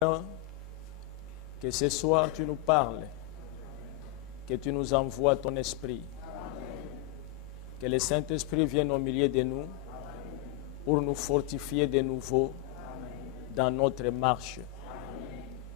que ce soir tu nous parles, que tu nous envoies ton esprit, que le Saint-Esprit vienne au milieu de nous pour nous fortifier de nouveau dans notre marche.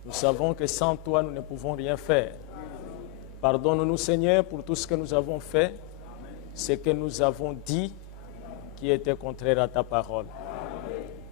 Nous savons que sans toi, nous ne pouvons rien faire. Pardonne-nous, Seigneur, pour tout ce que nous avons fait, ce que nous avons dit qui était contraire à ta parole.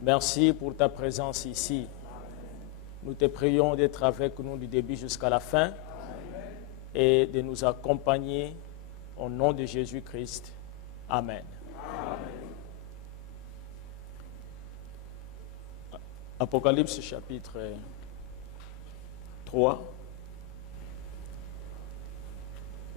Merci pour ta présence ici. Nous te prions d'être avec nous du début jusqu'à la fin et de nous accompagner au nom de Jésus-Christ. Amen. Apocalypse chapitre 3,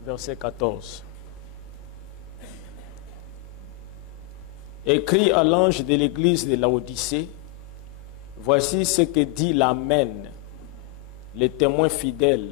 verset 14. Écrit à l'ange de l'église de Laodicée, voici ce que dit l'Amen, le témoin fidèle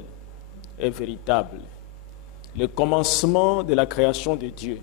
et véritable, le commencement de la création de Dieu.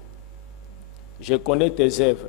Je connais tes œuvres.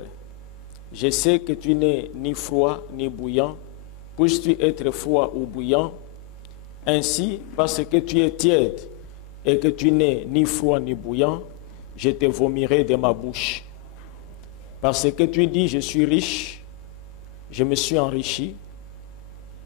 Je sais que tu n'es ni froid ni bouillant. Puisses-tu être froid ou bouillant? Ainsi, parce que tu es tiède et que tu n'es ni froid ni bouillant, je te vomirai de ma bouche. Parce que tu dis, je suis riche, je me suis enrichi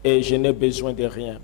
et je n'ai besoin de rien.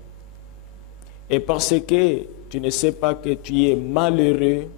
Et parce que tu ne sais pas que tu es malheureux,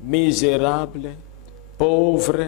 misérable, pauvre,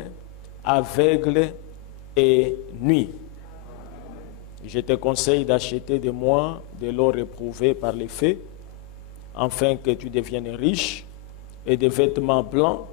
aveugle et nu. Je te conseille d'acheter de moi de l'or éprouvé par les faits, afin que tu deviennes riche, et des vêtements blancs,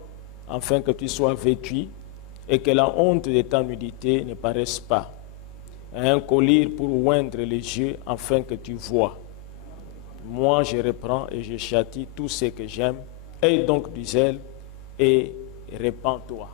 afin que tu sois vêtu, et que la honte de ta nudité ne paraisse pas. Un collier pour oindre les yeux, afin que tu vois. Moi, je reprends et je châtie tout ce que j'aime. Aie donc du zèle et répands-toi.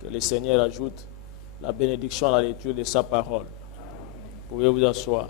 Que le Seigneur ajoute la bénédiction à la lecture de sa parole. Vous pouvez vous asseoir.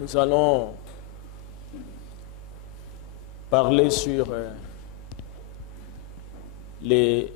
Nous allons parler sur les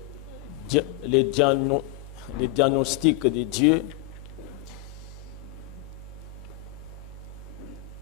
diagnostics de Dieu.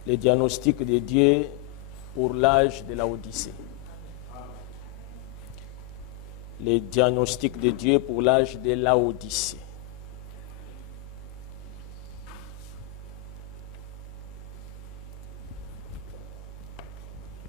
Les diagnostics de Dieu pour l'âge de la Odyssée. Les diagnostics de Dieu pour l'âge de la Odyssée.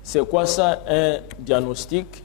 C'est quoi ça, un diagnostic?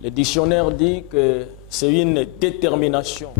Le dictionnaire dit que c'est une détermination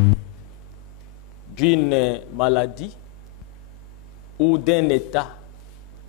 d'une maladie ou d'un état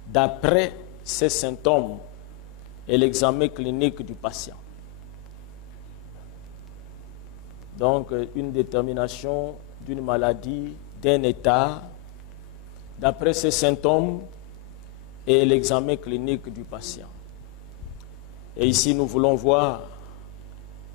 d'après ses symptômes et l'examen clinique du patient. Donc, une détermination d'une maladie, d'un état d'après ses symptômes et l'examen clinique du patient. Et ici, nous voulons voir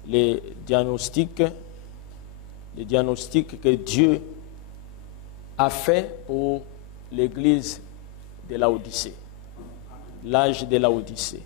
les diagnostics que Dieu a fait pour l'église de Laodicée, l'âge de Laodicée.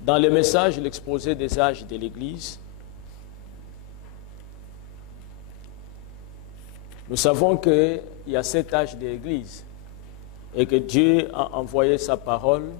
Dans le message, l'exposé des âges de l'église, nous savons qu'il y a 7 âges de l'église et que Dieu a envoyé sa parole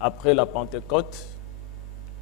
après la Pentecôte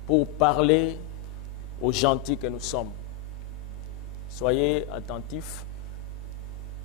pour parler aux gentils que nous sommes. Soyez attentifs,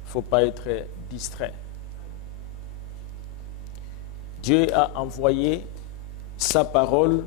il ne faut pas être distrait. Dieu a envoyé sa parole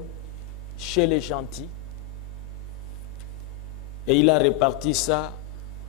chez les gentils et il a réparti ça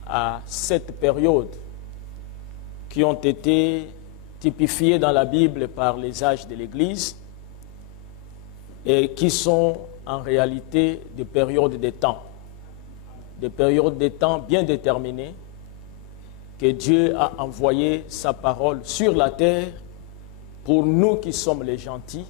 à 7 périodes qui ont été typifiées dans la Bible par les âges de l'Église et qui sont en réalité des périodes de temps. Des périodes de temps bien déterminées que Dieu a envoyé sa parole sur la terre pour nous qui sommes les gentils,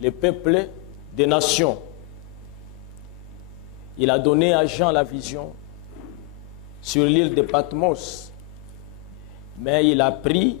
les peuples des nations. Il a donné à Jean la vision sur l'île de Patmos, mais il a pris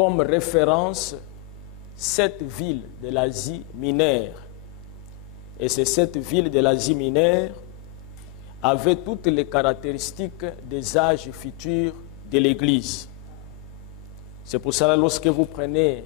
comme référence 7 villes de l'Asie mineure. Et ces 7 villes de l'Asie mineure avaient toutes les caractéristiques des âges futurs de l'Église. C'est pour cela, lorsque vous prenez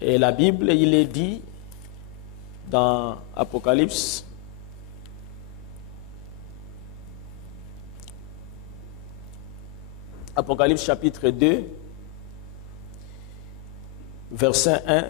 la Bible, il est dit dans Apocalypse, Apocalypse chapitre 2, verset 1,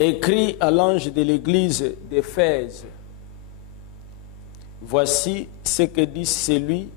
écrit à l'ange de l'église d'Éphèse, voici ce que dit celui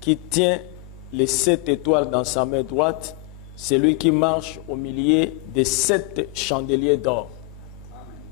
qui tient les 7 étoiles dans sa main droite, celui qui marche au milieu des 7 chandeliers d'or.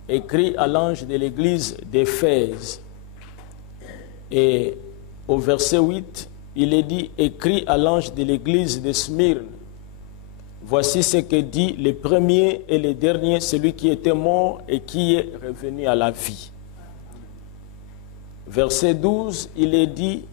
Écrit à l'ange de l'église d'Éphèse. Et au verset 8, il est dit, écrit à l'ange de l'église de Smyrne, voici ce que dit le premier et le dernier, celui qui était mort et qui est revenu à la vie. Verset 12, il est dit,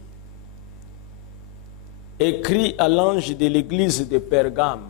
écrit à l'ange de l'église de Pergame,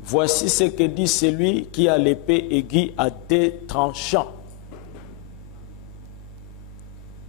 voici ce que dit celui qui a l'épée aiguë à 2 tranchants.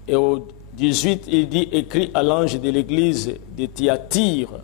Et au 18, il dit, écrit à l'ange de l'église de Thyatire,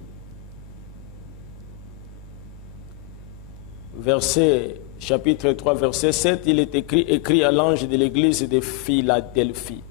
chapitre 3, verset 7, il est écrit à l'ange de l'église de Philadelphie.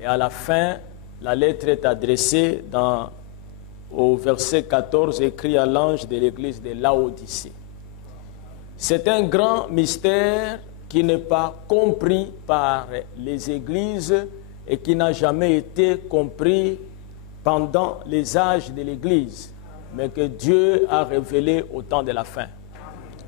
Et à la fin, la lettre est adressée au verset 14, écrit à l'ange de l'église de Laodicée. C'est un grand mystère qui n'est pas compris par les églises et qui n'a jamais été compris pendant les âges de l'Église, mais que Dieu a révélé au temps de la fin.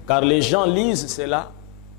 Car les gens lisent cela,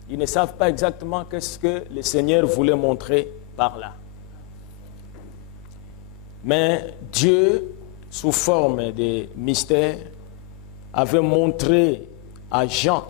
ils ne savent pas exactement qu'est-ce que le Seigneur voulait montrer par là. Mais Dieu, sous forme de mystère, avait montré à Jean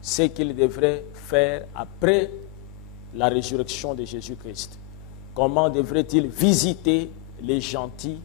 ce qu'il devrait faire après la résurrection de Jésus-Christ. Comment devrait-il visiter les gentils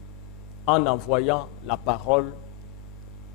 en envoyant la parole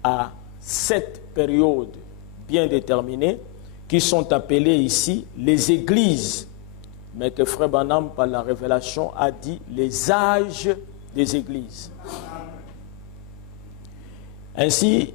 à cette période bien déterminées qui sont appelées ici les églises, mais que Frère Branham, par la révélation, a dit les âges des églises. Ainsi,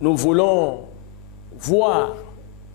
nous voulons voir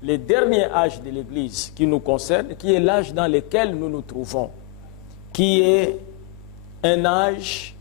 le dernier âge de l'Église qui nous concerne, qui est l'âge dans lequel nous nous trouvons, qui est un âge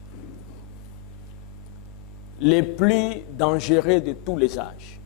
le plus dangereux de tous les âges.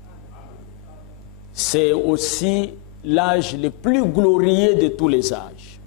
C'est aussi l'âge le plus glorieux de tous les âges.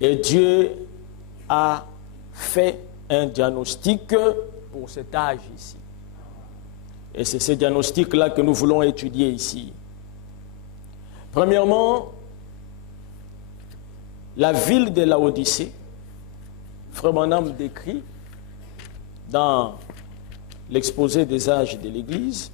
Et Dieu a fait un diagnostic pour cet âge ici. Et c'est ce diagnostic-là que nous voulons étudier ici. Premièrement, la ville de Laodicée, Frère Branham décrit dans l'exposé des âges de l'Église,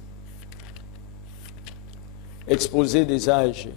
exposé des âges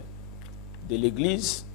de l'Église,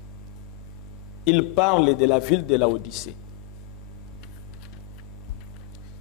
il parle de la ville de Laodicée.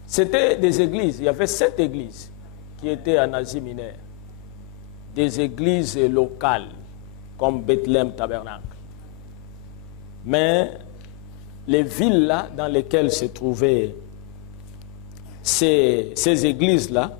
C'était des églises, il y avait 7 églises qui étaient en Asie mineure, des églises locales, comme Bethléem Tabernacle. Mais les villes-là dans lesquelles se trouvaient ces églises-là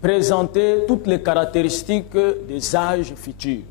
présentaient toutes les caractéristiques des âges futurs.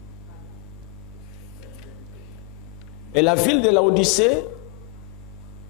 Et la ville de Laodicée,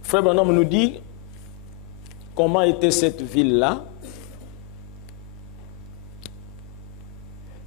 Frère Branham nous dit comment était cette ville-là.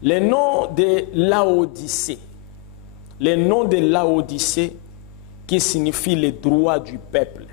Le nom de Laodicée, le nom de Laodicée qui signifie les droits du peuple.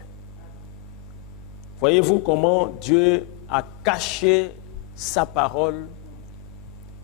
Voyez-vous comment Dieu a caché sa parole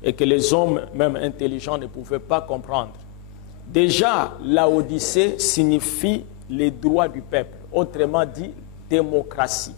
et que les hommes, même intelligents, ne pouvaient pas comprendre. Déjà, Laodicée signifie les droits du peuple, autrement dit, démocratie.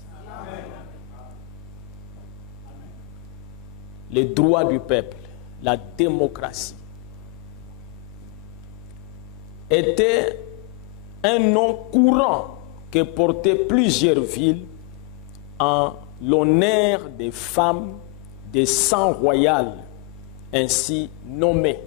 Les droits du peuple, la démocratie, était un nom courant que portaient plusieurs villes en l'honneur des femmes des sang royal ainsi nommées.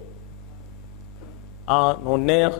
En honneur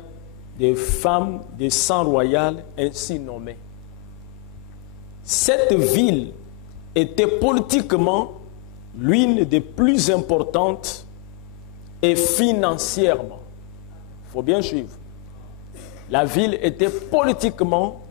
des femmes des sang royal ainsi nommées. Cette ville était politiquement l'une des plus importantes et financièrement. Il faut bien suivre. La ville était politiquement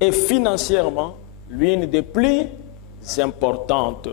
et financièrement l'une des plus importantes.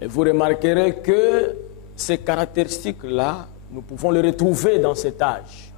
Et vous remarquerez que ces caractéristiques-là, nous pouvons les retrouver dans cet âge.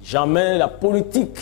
Jamais la politique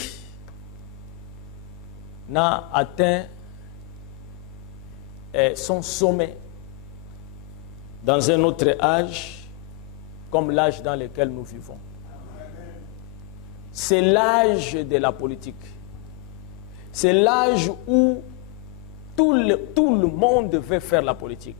n'a atteint son sommet dans un autre âge comme l'âge dans lequel nous vivons. C'est l'âge de la politique. C'est l'âge où tout le monde veut faire la politique.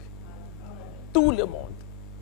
Tout le monde.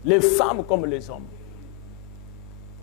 Les femmes comme les hommes.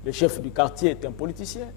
Le chef du quartier est un politicien.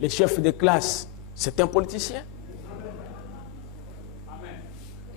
Le chef de classe, c'est un politicien.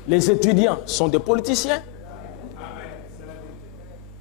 Les étudiants sont des politiciens.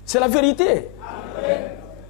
C'est la vérité.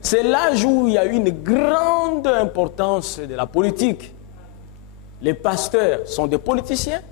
C'est l'âge où il y a une grande importance de la politique. Les pasteurs sont des politiciens.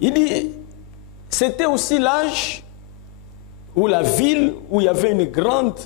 Il dit, c'était aussi l'âge où la ville, où il y avait une grande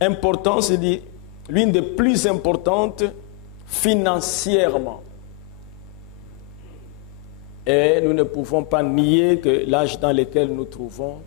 importance, il dit, l'une des plus importantes financièrement. Et nous ne pouvons pas nier que l'âge dans lequel nous trouvons,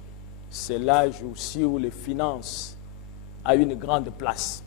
c'est l'âge aussi où les finances ont une grande place.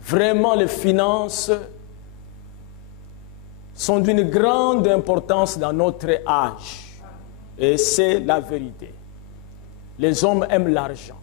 Vraiment, les finances sont d'une grande importance dans notre âge. Et c'est la vérité. Les hommes aiment l'argent.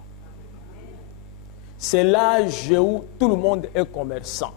C'est l'âge où tout le monde est commerçant.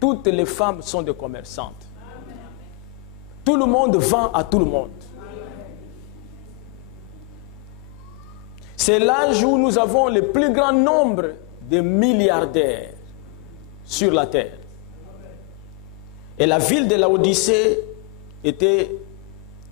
Toutes les femmes sont des commerçantes. Tout le monde vend à tout le monde. C'est l'âge où nous avons le plus grand nombre de milliardaires sur la terre. Et la ville de Laodicée était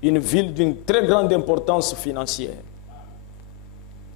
une ville d'une très grande importance financière.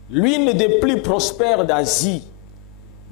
L'une des plus prospères d'Asie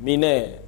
mineure.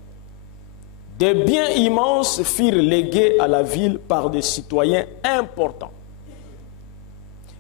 Des biens immenses furent légués à la ville par des citoyens importants.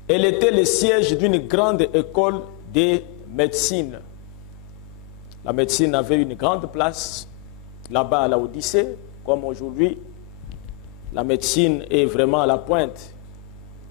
Elle était le siège d'une grande école de médecine. La médecine avait une grande place là-bas à Laodicée, comme aujourd'hui. La médecine est vraiment à la pointe,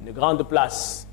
une grande place.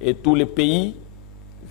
Et tous les pays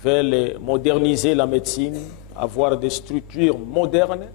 veulent moderniser la médecine, avoir des structures modernes,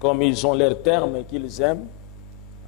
comme ils ont leurs termes qu'ils aiment,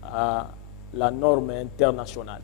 à la norme internationale.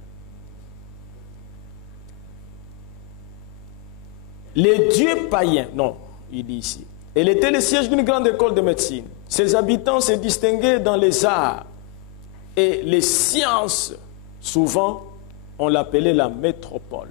Les dieux païens, non, il dit ici, elle était le siège d'une grande école de médecine. Ses habitants se distinguaient dans les arts et les sciences. Souvent, on l'appelait la métropole.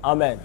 Amen.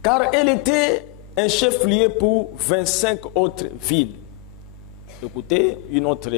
Car elle était un chef-lieu pour 25 autres villes. Écoutez, une autre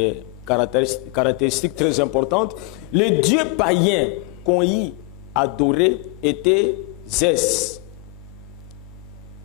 caractéristique très importante. Le dieu païen qu'on y adorait était Zès.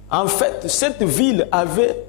En fait, cette ville avait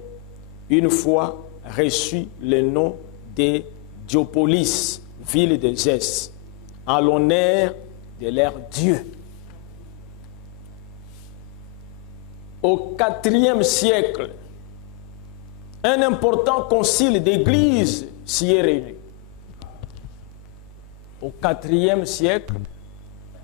une fois reçu le nom de Diopolis, ville de Zès, en l'honneur de leur dieu. Au IVe siècle, un important concile d'église s'y est réuni. Au IVe siècle,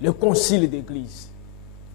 le concile d'église,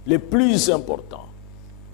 le plus important.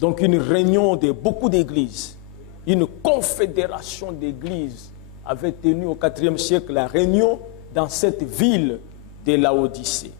Donc une réunion de beaucoup d'églises, une confédération d'églises avait tenu au IVe siècle la réunion dans cette ville de Laodicée.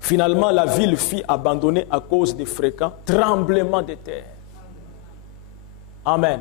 Finalement, la ville fut abandonnée à cause des fréquents tremblements de terre. Amen.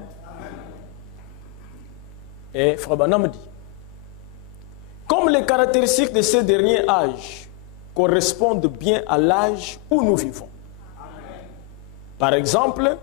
Et Frère Branham dit, comme les caractéristiques de ce dernier âge correspondent bien à l'âge où nous vivons. Par exemple,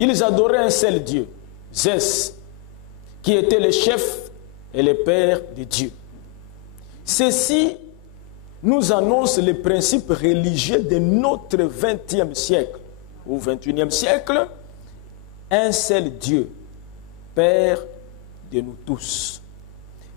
ils adoraient un seul Dieu, Zès, qui était le chef et le père de Dieu. Ceci nous annonce les principes religieux de notre 20e siècle ou 21e siècle. Un seul Dieu, Père de nous tous.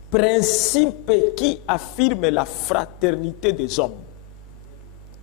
Principe qui affirme la fraternité des hommes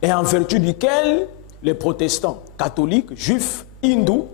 et en vertu duquel les protestants, catholiques, juifs, hindous,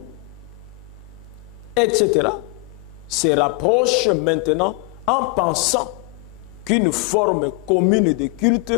etc., se rapprochent maintenant en pensant qu'une forme commune de culte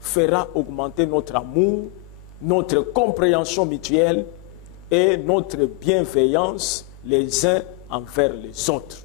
fera augmenter notre amour, notre compréhension mutuelle et notre bienveillance les uns envers les autres.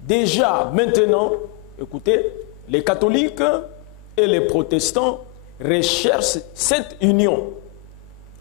Déjà, maintenant, écoutez, les catholiques et les protestants recherchent cette union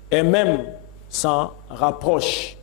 et même s'en rapprochent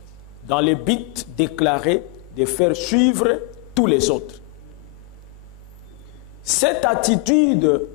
dans le but déclaré de faire suivre tous les autres. Cette attitude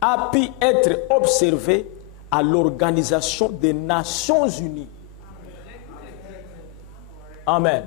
a pu être observée à l'Organisation des Nations Unies. Amen.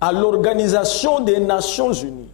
À l'Organisation des Nations Unies,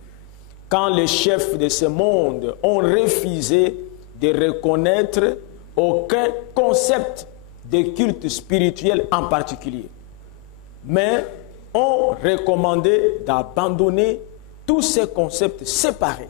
quand les chefs de ce monde ont refusé de reconnaître aucun concept de culte spirituel en particulier, mais ont recommandé d'abandonner tous ces concepts séparés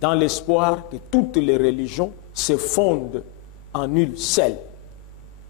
dans l'espoir que toutes les religions se fondent en une seule,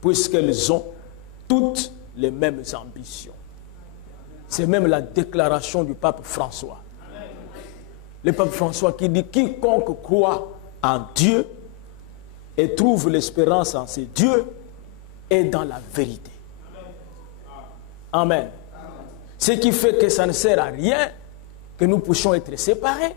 puisqu'elles ont toutes les mêmes ambitions. C'est même la déclaration du pape François. Le pape François qui dit « Quiconque croit en Dieu et trouve l'espérance en ces dieux est dans la vérité. » Amen. Ce qui fait que ça ne sert à rien que nous puissions être séparés.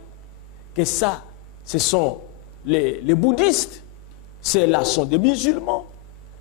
Que ça, ce sont les bouddhistes. Ceux-là sont des musulmans.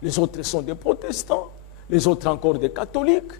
Les autres sont des protestants. Les autres encore des catholiques.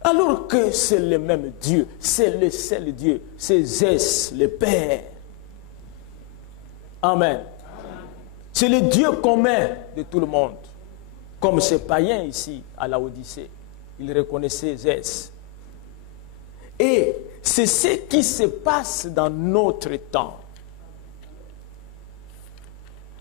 Alors que c'est le même Dieu. C'est le seul Dieu. C'est Zès, le Père. Amen. C'est le Dieu commun de tout le monde. Comme ces païens ici à la Odyssée. Ils reconnaissaient Zès. Et c'est ce qui se passe dans notre temps.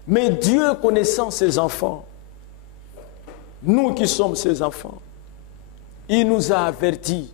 Mais Dieu connaissant ses enfants, nous qui sommes ses enfants, il nous a avertis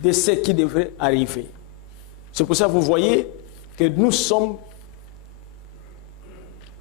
de ce qui devrait arriver. C'est pour ça que vous voyez que nous sommes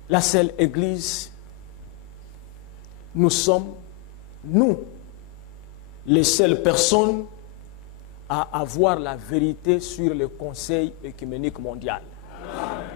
la seule Église. Nous sommes, nous, les seules personnes à avoir la vérité sur le Conseil œcuménique mondial. Amen.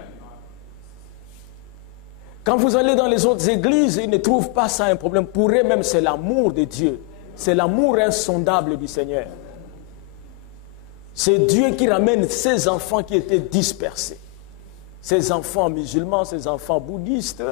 Quand vous allez dans les autres églises, ils ne trouvent pas ça un problème. Pour eux même, c'est l'amour de Dieu. C'est l'amour insondable du Seigneur. C'est Dieu qui ramène ces enfants qui étaient dispersés. Ces enfants musulmans, ces enfants bouddhistes,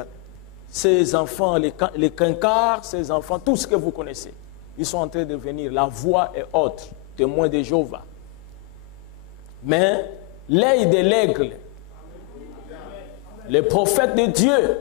ces enfants, les quincards, ces enfants, tout ce que vous connaissez. Ils sont en train de venir. La voix est haute. Témoins de Jéhovah. Mais l'œil de l'aigle, le prophète de Dieu,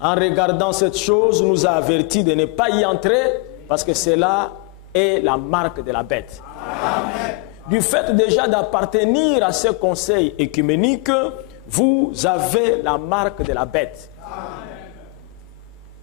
en regardant cette chose, nous a avertis de ne pas y entrer parce que cela est la marque de la bête. Amen. Du fait déjà d'appartenir à ce conseil œcuménique, vous avez la marque de la bête. Amen.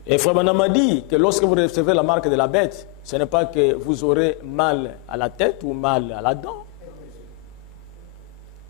Et Frère Branham a dit que lorsque vous recevez la marque de la bête, ce n'est pas que vous aurez mal à la tête ou mal à la dent.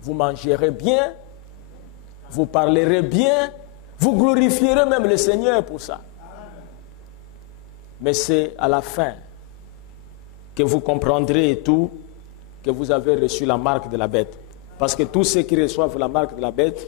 Vous mangerez bien, vous parlerez bien, vous glorifierez même le Seigneur pour ça. Mais c'est à la fin que vous comprendrez tout que vous avez reçu la marque de la bête. Parce que tous ceux qui reçoivent la marque de la bête,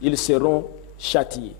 ils seront châtiés.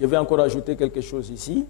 Je vais encore ajouter quelque chose ici.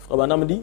Frère Branham dit,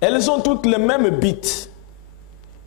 elles ont toutes le même but.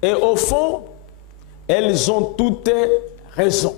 Et au fond, elles ont toutes raison.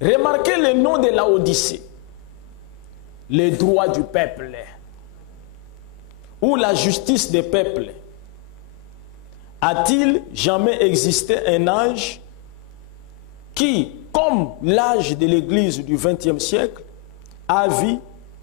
Remarquez le nom de la Odyssée. Les droits du peuple. ou la justice des peuples? A-t-il jamais existé un âge qui, comme l'âge de l'Église du XXe siècle, a vu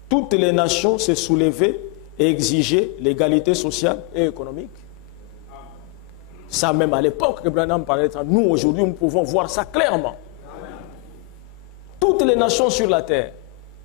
toutes les nations se soulever et exiger l'égalité sociale et économique? Ça, même à l'époque que Branham parlait, nous aujourd'hui nous pouvons voir ça clairement. Toutes les nations sur la terre,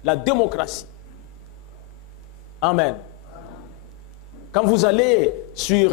la démocratie. Amen. Quand vous allez sur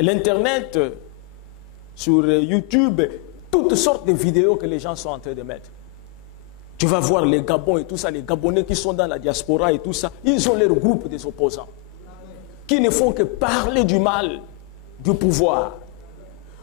l'Internet, sur YouTube, toutes sortes de vidéos que les gens sont en train de mettre. Tu vas voir les Gabons et tout ça, les Gabonais qui sont dans la diaspora et tout ça, ils ont leur groupe des opposants qui ne font que parler du mal du pouvoir.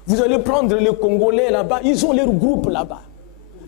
Vous allez prendre les Congolais là-bas, ils ont leur groupe là-bas.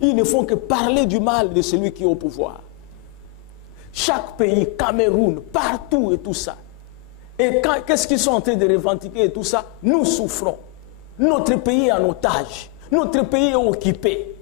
Ils ne font que parler du mal de celui qui est au pouvoir. Chaque pays, Cameroun, partout et tout ça. Et qu'est-ce qu'ils sont en train de revendiquer et tout ça? Nous souffrons. Notre pays est en otage. Notre pays est occupé.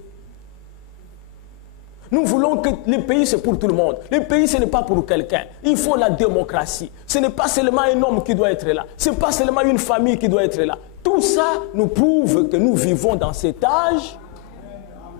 Nous voulons que le pays, c'est pour tout le monde. Le pays, ce n'est pas pour quelqu'un. Il faut la démocratie. Ce n'est pas seulement un homme qui doit être là. Ce n'est pas seulement une famille qui doit être là. Tout ça nous prouve que nous vivons dans cet âge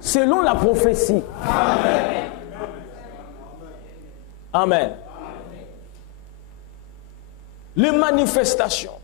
selon la prophétie. Amen. Amen. Les manifestations.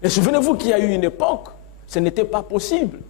Et souvenez-vous qu'il y a eu une époque, ce n'était pas possible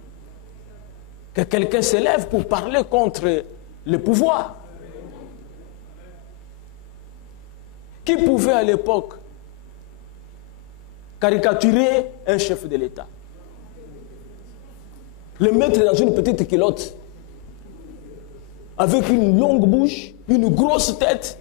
que quelqu'un s'élève pour parler contre le pouvoir. Qui pouvait à l'époque caricaturer un chef de l'État? Le mettre dans une petite culotte, avec une longue bouche, une grosse tête,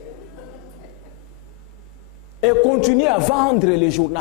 et continuer à vendre les journaux.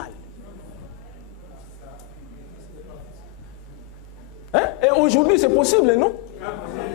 Hein? Et aujourd'hui, c'est possible, non?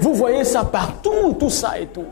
Vous voyez ça partout, tout ça et tout.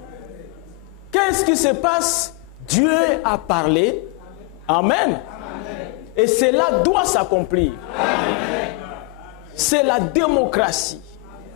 Qu'est-ce qui se passe? Dieu a parlé. Amen. Et cela doit s'accomplir. C'est la démocratie.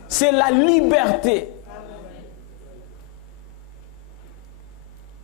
C'est la liberté.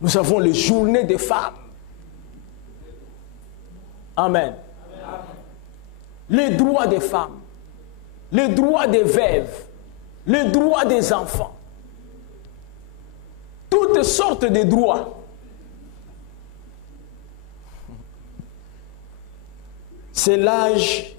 Nous avons les journées des femmes. Amen. Les droits des femmes. Les droits des veuves, les droits des enfants, toutes sortes de droits. C'est l'âge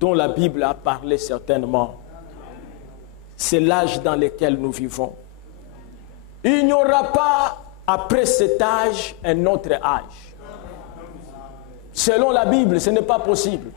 dont la Bible a parlé certainement. C'est l'âge dans lequel nous vivons. Il n'y aura pas, après cet âge, un autre âge. Selon la Bible, ce n'est pas possible.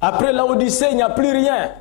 Après l'Odyssée, il n'y a plus rien.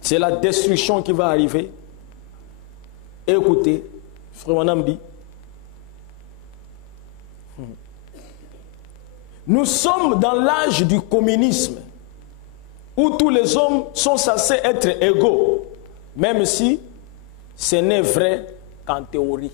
C'est la destruction qui va arriver. Écoutez, frère Manambi. Nous sommes dans l'âge du communisme, où tous les hommes sont censés être égaux, même si ce n'est vrai qu'en théorie.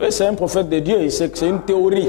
Oui, c'est un prophète de Dieu, il sait que c'est une théorie.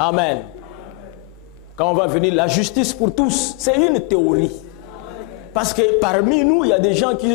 Amen. Quand on va venir, la justice pour tous, c'est une théorie. Parce que parmi nous, il y a des gens qui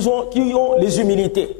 ont les humilités.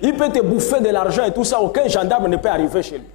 Il peut te bouffer de l'argent et tout ça, aucun gendarme ne peut arriver chez lui.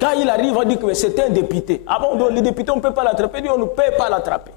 Quand il arrive, on dit que c'est un député. Ah bon, donc les députés, on ne peut pas l'attraper, on ne peut pas l'attraper.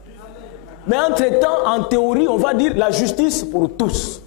Mais entre-temps, en théorie, on va dire la justice pour tous.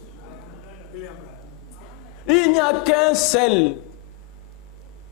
Il n'y a qu'un seul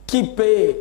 qui peut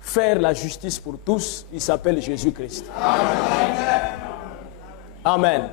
faire la justice pour tous, il s'appelle Jésus-Christ. Amen. Amen.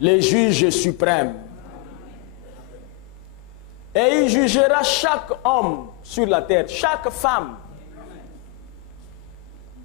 Le juge suprême. Et il jugera chaque homme sur la terre, chaque femme,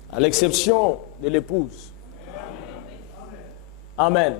à l'exception de l'épouse. Amen.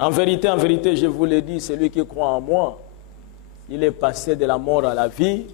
En vérité, je vous l'ai dit, celui qui croit en moi, il est passé de la mort à la vie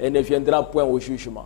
et ne viendra point au jugement.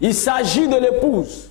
Il s'agit de l'épouse.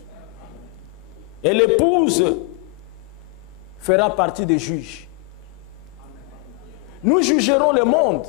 Et l'épouse fera partie des juges. Nous jugerons le monde.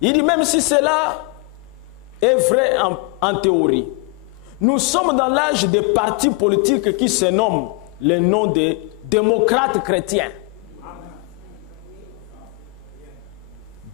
Il dit même si cela est vrai en théorie, nous sommes dans l'âge des partis politiques qui se nomment le nom des démocrates chrétiens.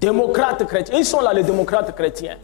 Démocrates chrétiens. Ils sont là, les démocrates chrétiens.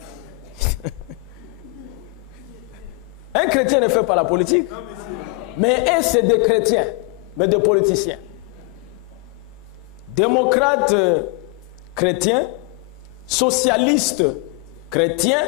Un chrétien ne fait pas la politique. Mais eux, c'est des chrétiens, mais des politiciens. Démocrates chrétiens, socialistes chrétiens,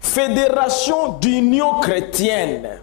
fédération d'union chrétienne.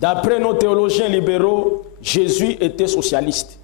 D'après nos théologiens libéraux, Jésus était socialiste.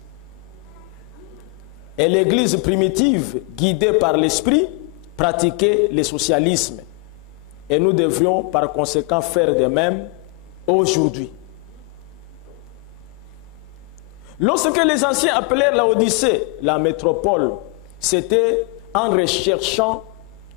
Et l'Église primitive, guidée par l'Esprit, pratiquait le socialisme. Et nous devrions par conséquent faire de même aujourd'hui. Lorsque les anciens appelèrent Laodicée la métropole, c'était en recherchant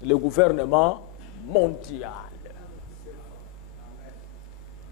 le gouvernement mondial.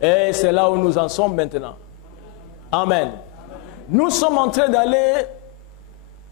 Et c'est là où nous en sommes maintenant. Amen. Nous sommes en train d'aller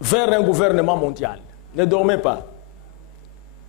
vers un gouvernement mondial. Ne dormez pas.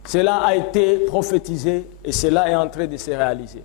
Cela a été prophétisé et cela est en train de se réaliser.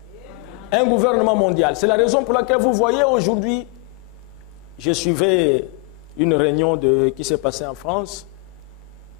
Un gouvernement mondial. C'est la raison pour laquelle vous voyez aujourd'hui, je suivais une réunion qui s'est passée en France.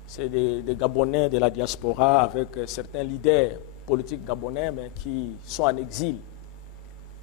C'est des Gabonais de la diaspora avec certains leaders politiques gabonais mais qui sont en exil.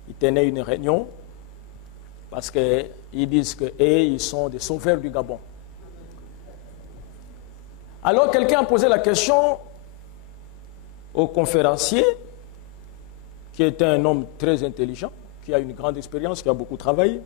Ils tenaient une réunion parce qu'ils disent qu'ils sont des sauveurs du Gabon. Alors quelqu'un a posé la question au conférencier, qui était un homme très intelligent, qui a une grande expérience, qui a beaucoup travaillé.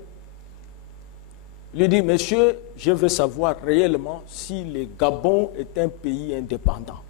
Il lui dit, monsieur, je veux savoir réellement si le Gabon est un pays indépendant.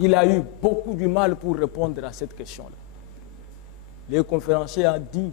Il a eu beaucoup de mal pour répondre à cette question-là. Le conférencier a dit,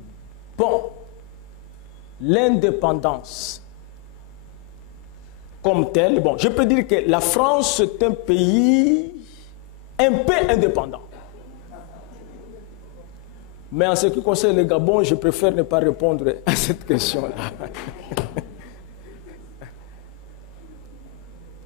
bon, l'indépendance comme telle, bon, je peux dire que la France est un pays un peu indépendant. Mais en ce qui concerne le Gabon, je préfère ne pas répondre à cette question-là.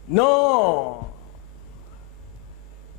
Non.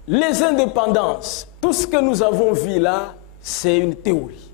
Les indépendances, tout ce que nous avons vu là, c'est une théorie.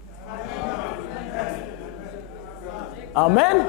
Amen.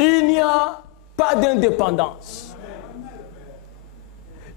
Il n'y a pas d'indépendance.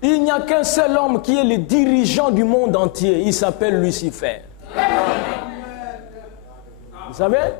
Il n'y a qu'un seul homme qui est le dirigeant du monde entier. Il s'appelle Lucifer. Vous savez?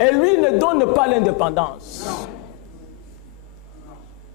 Et lui ne donne pas l'indépendance.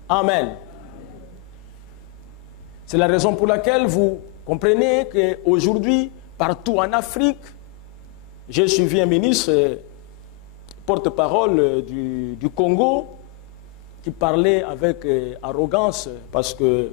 Amen. C'est la raison pour laquelle vous comprenez qu'aujourd'hui, partout en Afrique, j'ai suivi un ministre, porte-parole du Congo, qui parlait avec arrogance parce que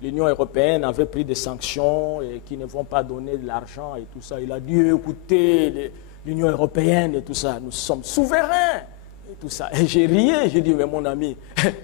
l'Union européenne avait pris des sanctions et qui ne vont pas donner de l'argent et tout ça. Il a dit, écoutez, l'Union européenne et tout ça, nous sommes souverains et tout ça. Et j'ai rié, j'ai dit, mais mon ami,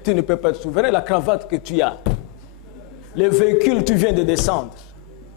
tu ne peux pas être souverain, la cravate que tu as, les véhicules, tu viens de descendre,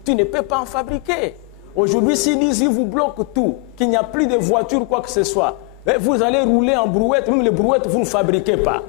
tu ne peux pas en fabriquer. Aujourd'hui, s'ils disent, ils vous bloquent tout, qu'il n'y a plus de voitures, quoi que ce soit, vous allez rouler en brouette, même les brouettes, vous ne fabriquez pas.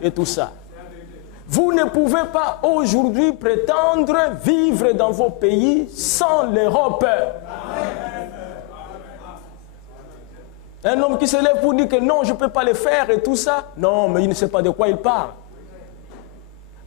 Et tout ça. Vous ne pouvez pas aujourd'hui prétendre vivre dans vos pays sans l'Europe. Un homme qui se lève pour dire que non, je ne peux pas le faire et tout ça. Non, mais il ne sait pas de quoi il parle.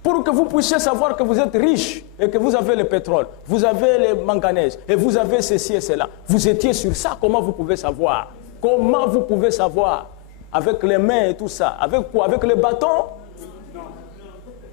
Pour que vous puissiez savoir que vous êtes riche et que vous avez le pétrole, vous avez les manganèses et vous avez ceci et cela. Vous étiez sur ça, comment vous pouvez savoir? Comment vous pouvez savoir? Avec les mains et tout ça. Avec quoi? Avec les bâtons?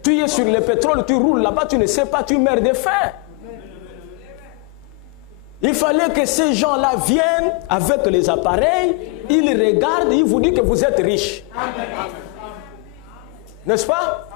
Tu es sur le pétrole, tu roules là-bas, tu ne sais pas, tu meurs de faim. Il fallait que ces gens-là viennent avec les appareils, ils regardent, ils vous disent que vous êtes riche. N'est-ce pas?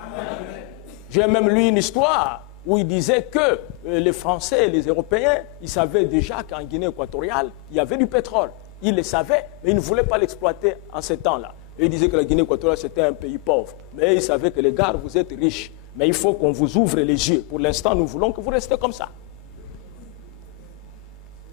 J'ai même lu une histoire où il disait que les Français et les Européens, ils savaient déjà qu'en Guinée équatoriale, il y avait du pétrole. Ils le savaient, mais ils ne voulaient pas l'exploiter en ce temps-là. Ils disaient que la Guinée équatoriale, c'était un pays pauvre. Mais ils savaient que les gars, vous êtes riches. Mais il faut qu'on vous ouvre les yeux. Pour l'instant, nous voulons que vous restez comme ça.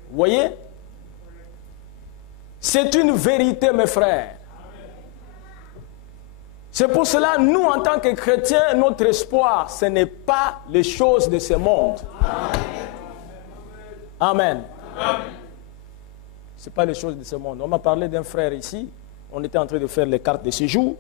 Vous voyez? C'est une vérité, mes frères. C'est pour cela, nous, en tant que chrétiens, notre espoir, ce n'est pas les choses de ce monde. Amen. Amen. Ce n'est pas les choses de ce monde. On m'a parlé d'un frère ici, on était en train de faire les cartes de séjour,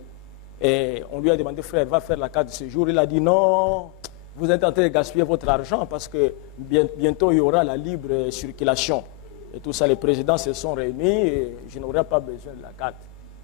et on lui a demandé, frère, va faire la carte de séjour. Il a dit, non, vous êtes en train de gaspiller votre argent parce que bientôt il y aura la libre circulation. Et tout ça, les présidents se sont réunis et je n'aurai pas besoin de la carte.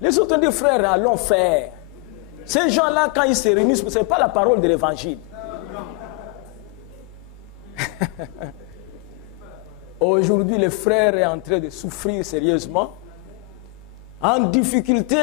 Les autres ont dit, frère, allons faire. Ces gens-là, quand ils se réunissent, ce n'est pas la parole de l'évangile. Aujourd'hui, le frère est en train de souffrir sérieusement. En difficulté,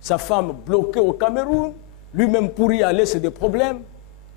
sa femme bloquée au Cameroun, lui-même pour y aller, c'est des problèmes.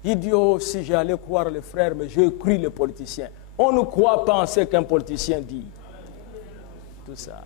Il dit, oh, si j'allais croire le frère, mais j'ai cru les politiciens. On ne croit pas en ce qu'un politicien dit. Tout ça.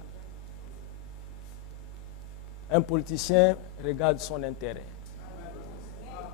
Un politicien regarde son intérêt.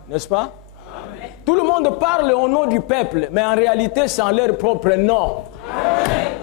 N'est-ce pas? Amen. Tout le monde parle au nom du peuple, mais en réalité, c'est en leur propre nom. Amen.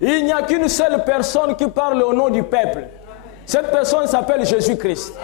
Il n'y a qu'une seule personne qui parle au nom du peuple. Cette personne s'appelle Jésus-Christ.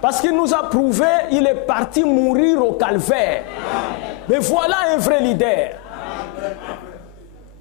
Parce qu'il nous a prouvé, il est parti mourir au calvaire. Amen. Mais voilà un vrai leader.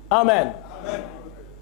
Amen. Amen.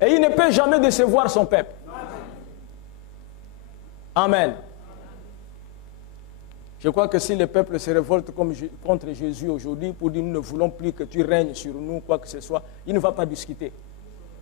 Et il ne peut jamais décevoir son peuple. Amen. Je crois que si le peuple se révolte contre Jésus aujourd'hui pour dire nous ne voulons plus que tu règnes sur nous, quoi que ce soit, il ne va pas discuter.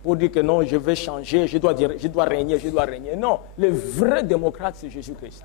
Pour dire que non, je vais changer, je dois régner, je dois régner. Non, le vrai démocrate, c'est Jésus-Christ.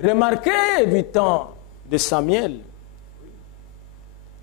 Remarquez du temps de Samuel,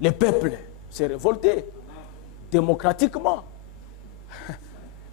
le peuple s'est révolté démocratiquement.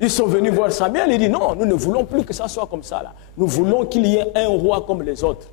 Ils sont venus voir Samuel et dit non, nous ne voulons plus que ça soit comme ça là. Nous voulons qu'il y ait un roi comme les autres.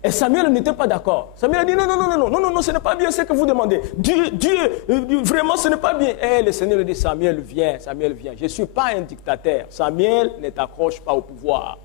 Et Samuel n'était pas d'accord. Samuel a dit non, ce n'est pas bien ce que vous demandez. Dieu, vraiment ce n'est pas bien. Et le Seigneur dit Samuel viens. Je ne suis pas un dictateur. Samuel ne t'accroche pas au pouvoir.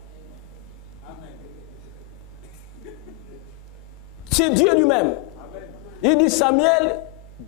C'est Dieu lui-même. Il dit Samuel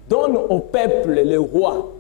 donne au peuple le roi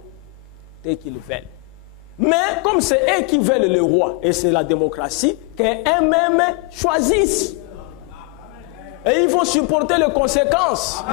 tel qu'ils veulent. Mais comme c'est eux qui veulent le roi, et c'est la démocratie, qu'eux-mêmes choisissent. Et ils vont supporter les conséquences.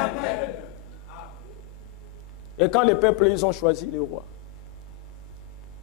Et quand les peuples, ils ont choisi le roi.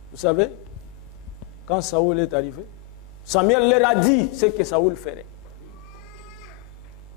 Vous savez, quand Saoul est arrivé, Samuel leur a dit ce que Saoul ferait.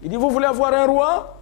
Il dit, vous voulez avoir un roi?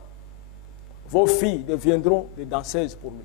Vos filles deviendront des danseuses pour lui.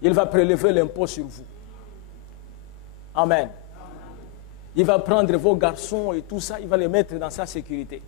Il va prélever l'impôt sur vous. Amen. Il va prendre vos garçons et tout ça, il va les mettre dans sa sécurité.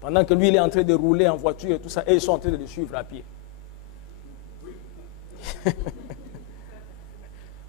Pendant que lui, il est en train de rouler en voiture et tout ça, et ils sont en train de le suivre à pied.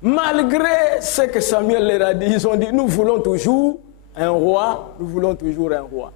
Malgré ce que Samuel leur a dit, ils ont dit, nous voulons toujours un roi, nous voulons toujours un roi.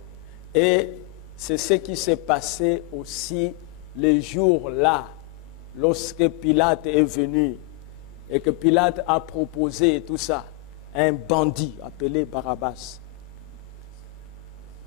Et c'est ce qui s'est passé aussi les jours-là, lorsque Pilate est venu et que Pilate a proposé tout ça, un bandit appelé Barabbas,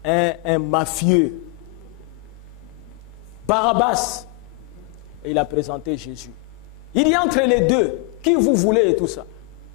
un mafieux, Barabbas, et il a présenté Jésus. Il y a entre les deux, qui vous voulez et tout ça.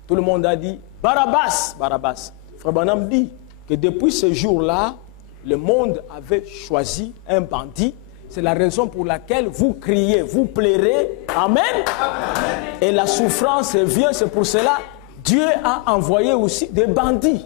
Tout le monde a dit Barabbas, Barabbas. Frère Branham dit que depuis ce jour-là, le monde avait choisi un bandit. C'est la raison pour laquelle vous criez, vous pleurez. Amen. Amen. Et la souffrance vient, c'est pour cela Dieu a envoyé aussi des bandits.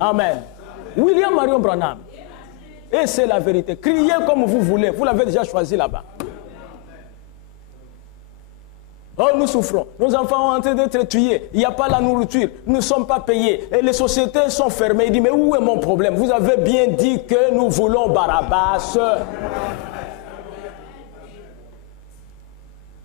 Amen. William Marion Branham. Et c'est la vérité. Criez comme vous voulez. Vous l'avez déjà choisi là-bas. Oh, nous souffrons. Nos enfants sont en train d'être tués. Il n'y a pas la nourriture. Nous ne sommes pas payés. Et les sociétés sont fermées. Il dit, mais où est mon problème? Vous avez bien dit que nous voulons Barabbas.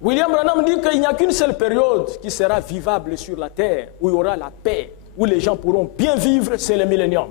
William Branham dit qu'il n'y a qu'une seule période qui sera vivable sur la terre, où il y aura la paix, où les gens pourront bien vivre, c'est le millénium.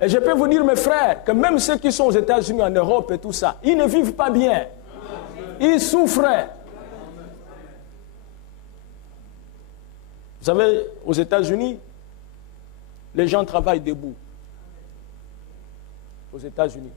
Et je peux vous dire, mes frères, que même ceux qui sont aux États-Unis, en Europe et tout ça, ils ne vivent pas bien. Ils souffrent. Vous savez, aux États-Unis, les gens travaillent debout. Aux États-Unis.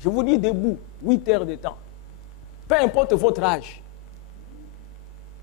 Je vous dis debout, 8 heures de temps. Peu importe votre âge.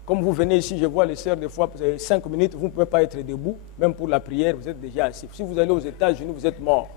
Comme vous venez ici, je vois les sœurs, des fois, 5 minutes, vous ne pouvez pas être debout. Même pour la prière, vous êtes déjà assis. Si vous allez aux États-Unis, vous êtes mort.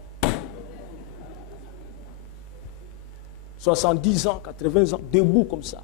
70 ans, 80 ans, debout comme ça.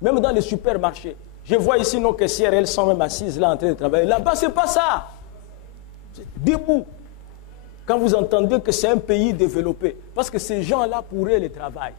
Même dans les supermarchés. Je vois ici nos caissières, elles sont même assises là en train de travailler. Là-bas, ce n'est pas ça. Debout. Quand vous entendez que c'est un pays développé, parce que ces gens-là, pour eux, ils travaillent.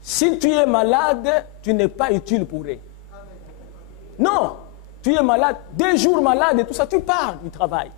Si tu es malade, tu n'es pas utile pour eux. Non, tu es malade, 2 jours malade et tout ça, tu pars du travail.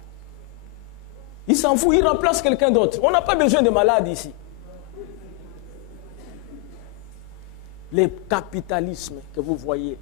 Il s'en fout, il remplace quelqu'un d'autre. On n'a pas besoin de malades ici. Le capitalisme que vous voyez,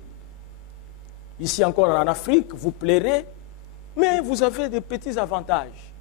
ici encore en Afrique, vous plairez, mais vous avez des petits avantages.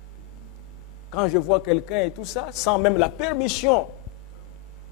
Quand je vois quelqu'un et tout ça, sans même la permission,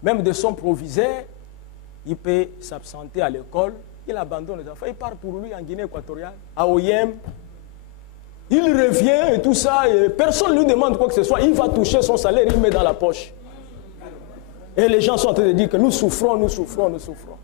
même de son proviseur, il peut s'absenter à l'école, il abandonne les enfants, il part pour lui en Guinée équatoriale, à Oyem. Il revient et tout ça, et personne ne lui demande quoi que ce soit, il va toucher son salaire, il le met dans la poche. Et les gens sont en train de dire que nous souffrons, nous souffrons, nous souffrons.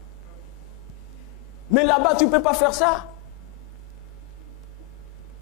Mais là-bas, tu ne peux pas faire ça.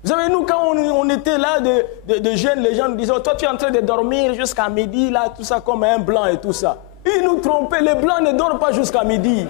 Vous savez, nous, quand on était là, de jeunes, les gens nous disaient, oh, toi, tu es en train de dormir jusqu'à midi, là, tout ça, comme un blanc et tout ça. Ils nous trompaient, les blancs ne dorment pas jusqu'à midi.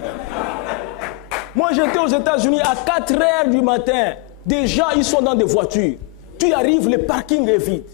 Moi, j'étais aux États-Unis à 4 heures du matin. Déjà, ils sont dans des voitures. Tu arrives, le parking est vide.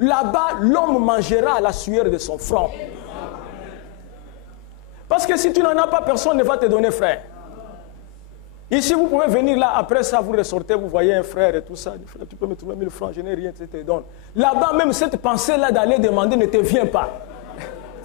Là-bas, l'homme mangera à la sueur de son front. Parce que si tu n'en as pas, personne ne va te donner, frère. Ici, vous pouvez venir là, après ça, vous ressortez, vous voyez un frère et tout ça. Frère, tu peux me trouver 1000 francs, je n'ai rien, je te donne. Là-bas, même cette pensée-là d'aller demander ne te vient pas.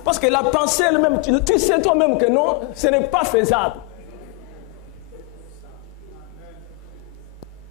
Parce que la pensée elle-même, tu sais toi-même que non, ce n'est pas faisable.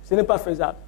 Ce n'est pas faisable.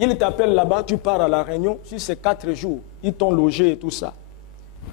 Il t'appelle là-bas, tu pars à la réunion, si c'est 4 jours, ils t'ont logé et tout ça.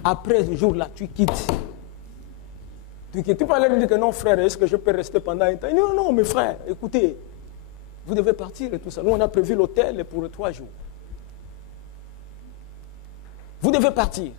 Après ce jour-là, tu quittes. Tu peux aller lui dire que non, frère, est-ce que je peux rester pendant un temps? Non, non, mes frères, écoutez, vous devez partir et tout ça. Nous, on a prévu l'hôtel pour 3 jours. Vous devez partir.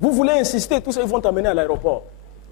Vous voulez insister, tout ça, ils vont t'amener à l'aéroport.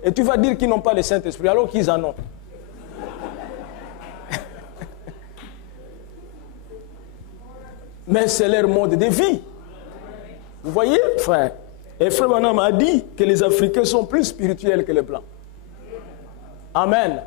Et tu vas dire qu'ils n'ont pas le Saint-Esprit, alors qu'ils en ont. Mais c'est leur mode de vie. Vous voyez, frère? Et frère Branham a dit que les Africains sont plus spirituels que les Blancs. Amen.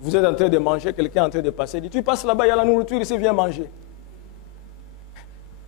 Vous êtes en train de manger, quelqu'un est en train de passer, il dit, tu passes là-bas, il y a la nourriture, ici, viens manger.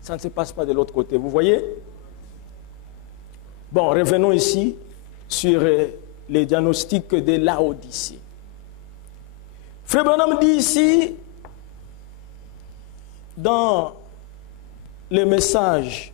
Ça ne se passe pas de l'autre côté, vous voyez? Bon, revenons ici sur les diagnostics de Laodicée. Frère Branham dit ici, dans le message,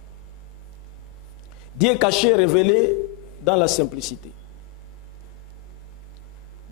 Dieu caché, révélé dans la simplicité.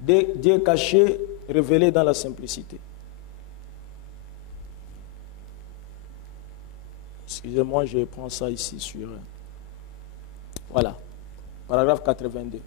Dieu caché, révélé dans la simplicité. Excusez-moi, je prends ça ici sur... Voilà, paragraphe 82.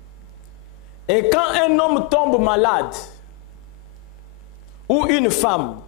Et quand un homme tombe malade, ou une femme,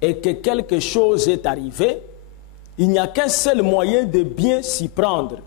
et que quelque chose est arrivé, il n'y a qu'un seul moyen de bien s'y prendre.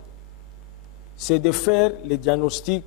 C'est de faire le diagnostic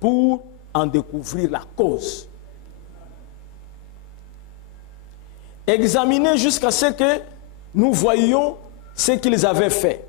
pour en découvrir la cause. Examiner jusqu'à ce que nous voyions ce qu'ils avaient fait.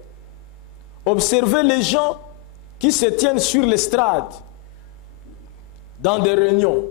Observez les gens qui se tiennent sur l'estrade dans des réunions.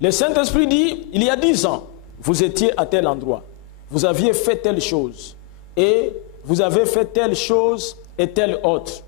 Le Saint-Esprit dit, il y a 10 ans, vous étiez à tel endroit, vous aviez fait telle chose, et vous avez fait telle chose et telle autre.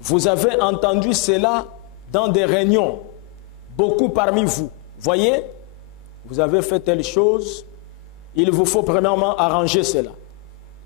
Vous avez entendu cela dans des réunions, beaucoup parmi vous. Voyez, vous avez fait telle chose, il vous faut premièrement arranger cela.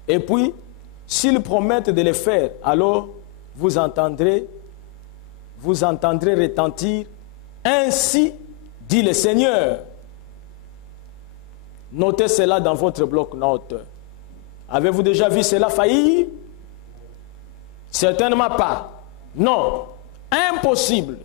Et puis, s'ils promettent de le faire, alors vous entendrez retentir, ainsi dit le Seigneur. Notez cela dans votre bloc-notes. Avez-vous déjà vu cela faillir? Certainement pas. Non. Impossible.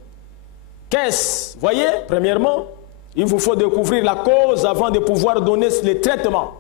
Qu'est-ce? Voyez, premièrement, il vous faut découvrir la cause avant de pouvoir donner les traitements.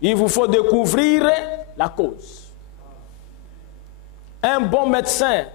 Il vous faut découvrir la cause. Un bon médecin,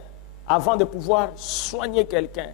avant de pouvoir soigner quelqu'un,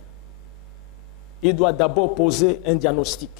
il doit d'abord poser un diagnostic.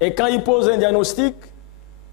Et quand il pose un diagnostic,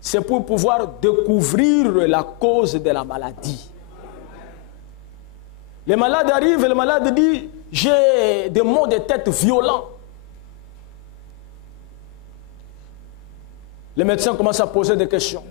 c'est pour pouvoir découvrir la cause de la maladie. Les malades arrivent et le malade dit, j'ai des maux de tête violents. Les médecins commencent à poser des questions.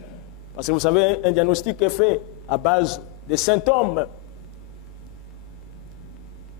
Parce que vous savez, un diagnostic est fait à base des symptômes.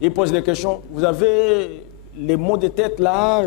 Ils posent des questions. Vous avez les maux de tête là,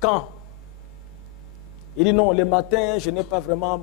quand? Il dit non, le matin, je n'ai pas vraiment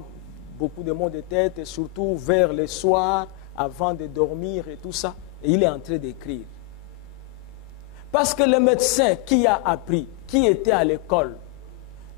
beaucoup de maux de tête, et surtout vers les soirs, avant de dormir et tout ça. Et il est en train d'écrire. Parce que le médecin qui a appris, qui était à l'école,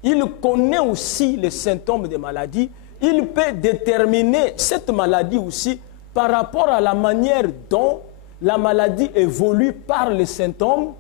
il connaît aussi les symptômes des maladies. Il peut déterminer cette maladie aussi par rapport à la manière dont la maladie évolue par les symptômes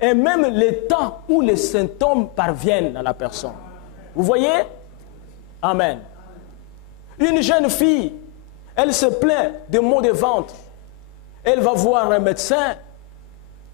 et même le temps où les symptômes parviennent à la personne. Vous voyez? Amen. Une jeune fille, elle se plaint de maux de ventre. Elle va voir un médecin.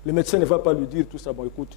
Le médecin ne va pas lui dire tout ça. Bon, écoute,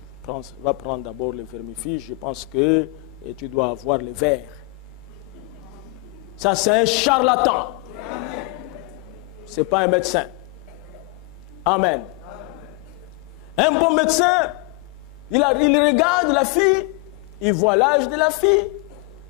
va prendre d'abord le vermifuge. Je pense que tu dois avoir le verre. Ça, c'est un charlatan. Ce n'est pas un médecin. Amen. Un bon médecin, il regarde la fille, il voit l'âge de la fille.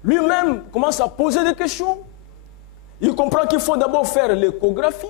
Lui-même commence à poser des questions. Il comprend qu'il faut d'abord faire l'échographie.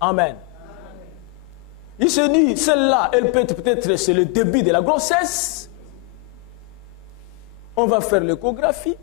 Amen. Il se dit, celle-là, elle peut-être c'est le début de la grossesse. On va faire l'échographie.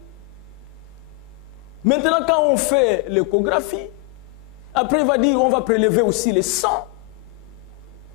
Maintenant, quand on fait l'échographie, après il va dire, on va prélever aussi le sang.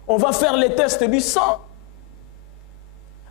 On va faire les tests du sang.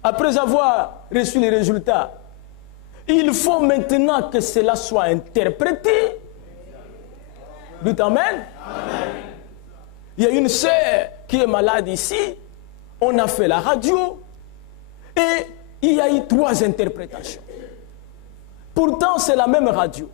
Après avoir reçu les résultats, il faut maintenant que cela soit interprété. Dites Amen. Amen. Il y a une sœur qui est malade ici. On a fait la radio. Et il y a eu 3 interprétations. Pourtant, c'est la même radio.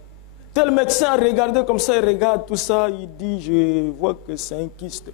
Tel médecin a regardé comme ça, il regarde tout ça, il dit, je vois que c'est un kyste.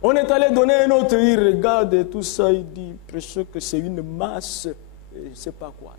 On est allé donner un autre, il regarde tout ça, il dit, presque que c'est une masse, je ne sais pas quoi.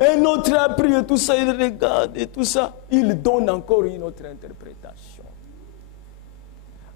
Un autre a pris tout ça, il regarde et tout ça, il donne encore une autre interprétation.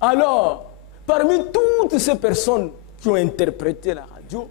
Alors, parmi toutes ces personnes qui ont interprété la radio,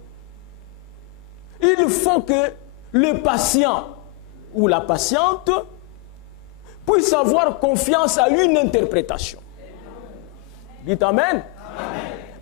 il faut que le patient ou la patiente puisse avoir confiance à une interprétation. Dites Amen. Amen.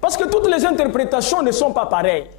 Parce que toutes les interprétations ne sont pas pareilles.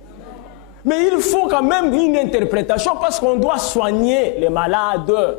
Mais il faut quand même une interprétation parce qu'on doit soigner les malades.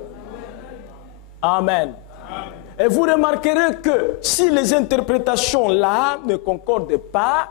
Amen. Amen. Et vous remarquerez que si les interprétations là ne concordent pas,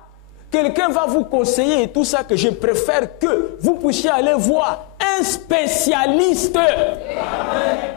quelqu'un va vous conseiller et tout ça, que je préfère que vous puissiez aller voir un spécialiste. Amen.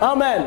Amen.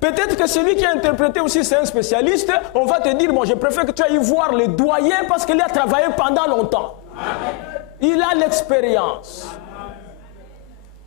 Peut-être que celui qui a interprété aussi, c'est un spécialiste. On va te dire, bon, je préfère que tu ailles voir le doyen parce qu'il a travaillé pendant longtemps. Amen. Il a l'expérience.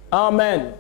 Amen.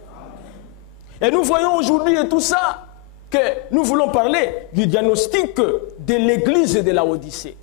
Et nous voyons aujourd'hui et tout ça, que nous voulons parler du diagnostic de l'église de Laodicée.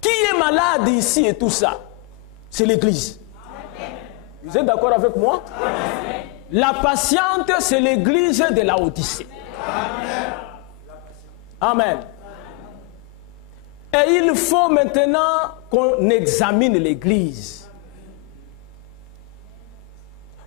Qui est malade ici et tout ça? C'est l'église. Vous êtes d'accord avec moi? La patiente, c'est l'église de Laodicée. Amen. Et il faut maintenant qu'on examine l'église.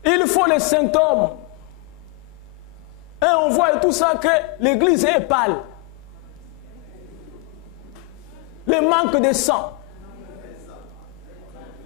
Il faut les symptômes. Et on voit tout ça que l'église est pâle. Le manque de sang.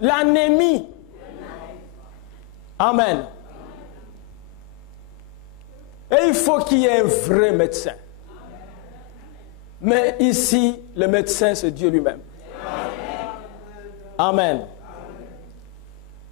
L'anémie. Amen. Et il faut qu'il y ait un vrai médecin. Mais ici, le médecin, c'est Dieu lui-même. Amen.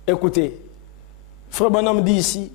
Écoutez, Frère Branham dit ici,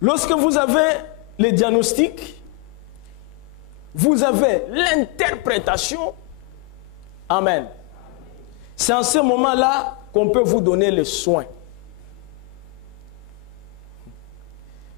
lorsque vous avez les diagnostics, vous avez l'interprétation. Amen. C'est en ce moment-là qu'on peut vous donner les soins.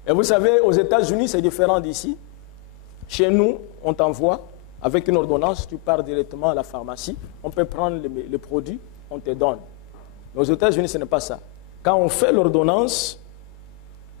Et vous savez, aux États-Unis, c'est différent d'ici. Chez nous, on t'envoie avec une ordonnance, tu pars directement à la pharmacie, on peut prendre le produit, on te donne. Mais aux États-Unis, ce n'est pas ça. Quand on fait l'ordonnance,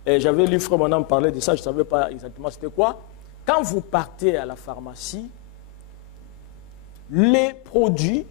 et j'avais lu Frère Branham parler de ça, je ne savais pas exactement c'était quoi. Quand vous partez à la pharmacie, les produits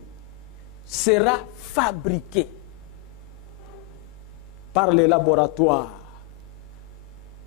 seront fabriqués par les laboratoires.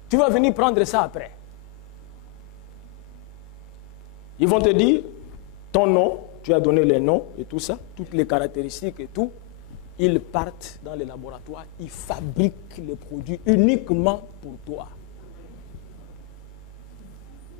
Tu vas venir prendre ça après. Ils vont te dire ton nom, tu as donné les noms et tout ça, toutes les caractéristiques et tout. Ils partent dans les laboratoires, ils fabriquent les produits uniquement pour toi.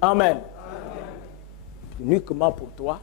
Amen. Uniquement pour toi,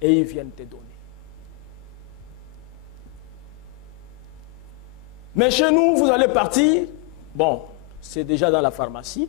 et ils viennent te donner. Mais chez nous, vous allez partir, bon, c'est déjà dans la pharmacie.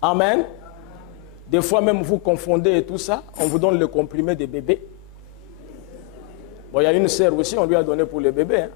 Amen. Des fois même vous confondez et tout ça, on vous donne le comprimé des bébés. Bon, il y a une sœur aussi, on lui a donné pour les bébés. Hein.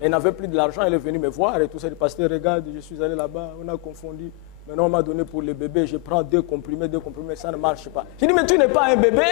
Elle n'avait plus de l'argent, elle est venue me voir et tout ça. Le pasteur, regarde, je suis allé là-bas, on a confondu. Maintenant, on m'a donné pour les bébés, je prends deux comprimés, ça ne marche pas. Je dis, mais tu n'es pas un bébé.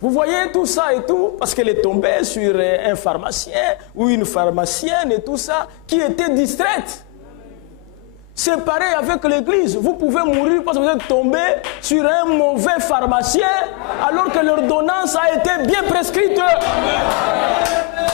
Vous voyez tout ça et tout, parce qu'elle est tombée sur un pharmacien ou une pharmacienne et tout ça, qui était distraite. C'est pareil avec l'église. Vous pouvez mourir parce que vous êtes tombé sur un mauvais pharmacien alors que l'ordonnance a été bien prescrite.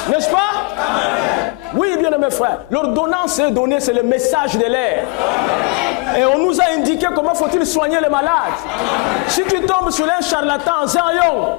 N'est-ce pas? Oui, bien mes frères. L'ordonnance est donnée, c'est le message de l'air. Et on nous a indiqué comment faut-il soigner les malades. Si tu tombes sur un charlatan, Zion.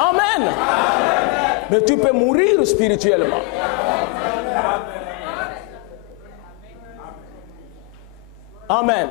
Amen. Mais tu peux mourir spirituellement. Amen.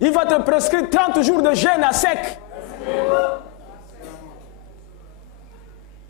Il va te prescrire 30 jours de jeûne à sec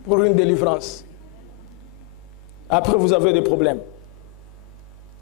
pour une délivrance. Après, vous avez des problèmes.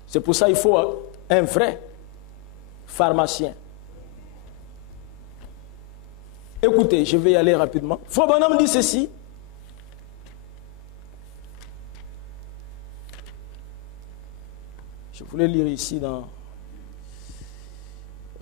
C'est pour ça qu'il faut un vrai pharmacien. Écoutez, je vais y aller rapidement. Frère Branham dit ceci. Je voulais lire ici dans...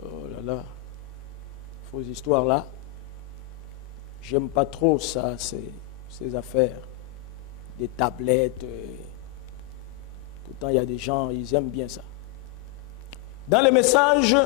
Oh là là, fausses histoires là. J'aime pas trop ça, ces affaires. Des tablettes. Pourtant, il y a des gens, ils aiment bien ça. Dans les messages,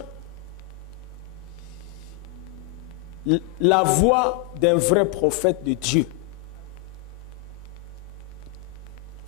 la voix d'un vrai prophète de Dieu.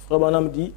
Frère Branham dit,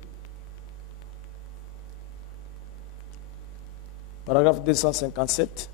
paragraphe 257.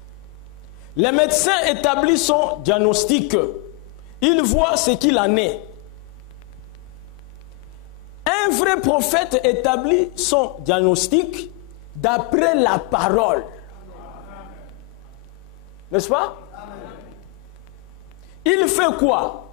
Les médecins établissent son diagnostic. Ils voient ce qu'il en est. Un vrai prophète établit son diagnostic d'après la parole. N'est-ce pas? Il fait quoi?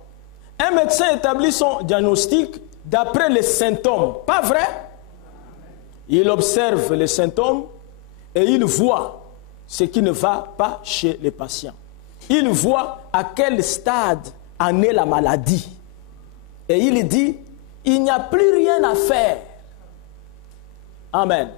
Un médecin établit son diagnostic d'après les symptômes. Pas vrai? Il observe les symptômes et il voit ce qui ne va pas chez les patients. Il voit à quel stade en est la maladie. Et il dit, il n'y a plus rien à faire. Amen.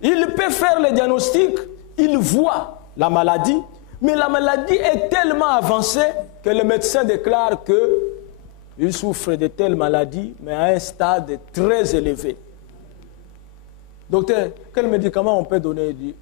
Il peut faire le diagnostic, il voit la maladie, mais la maladie est tellement avancée que le médecin déclare qu'il souffre de telle maladie, mais à un stade très élevé. Docteur, quel médicament on peut donner? Il dit,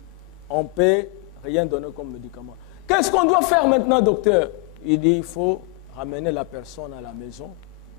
on ne peut rien donner comme médicament. Qu'est-ce qu'on doit faire maintenant, docteur? Il dit, il faut ramener la personne à la maison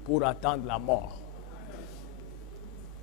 pour attendre la mort.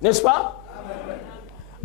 N'est-ce pas?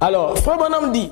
Alors, Frère Branham dit,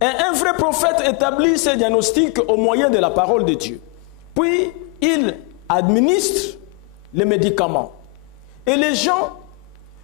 un vrai prophète établit ses diagnostics au moyen de la parole de Dieu. Puis, il administre les médicaments. Et les gens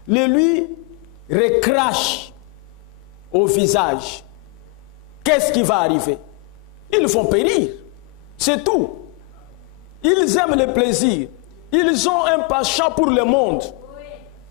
les lui recrachent au visage. Qu'est-ce qui va arriver? Ils vont périr. C'est tout. Ils aiment le plaisir. Ils ont un penchant pour le monde.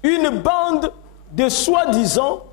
Une bande de soi-disant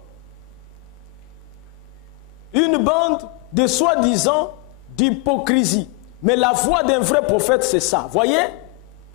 d'hypocrisie. Mais la voix d'un vrai prophète, c'est ça. Voyez?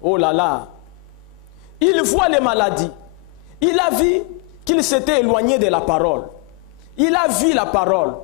Oh là là. Il voit les maladies. Il a vu qu'il s'était éloigné de la parole. Il a vu la parole.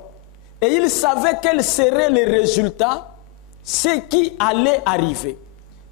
Et il savait quels seraient les résultats, ce qui allait arriver.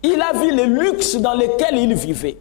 Il a vu le luxe dans lequel il vivait.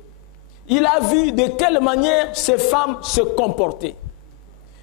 Il a vu de quelle manière ces femmes se comportaient.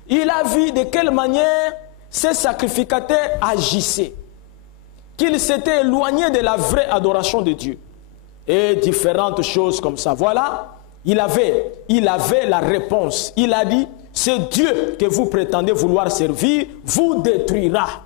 Il a vu de quelle manière ces sacrificateurs agissaient. Qu'ils s'étaient éloignés de la vraie adoration de Dieu. Et différentes choses comme ça. Voilà, il avait la réponse. Il a dit, c'est Dieu que vous prétendez vouloir servir, vous détruira.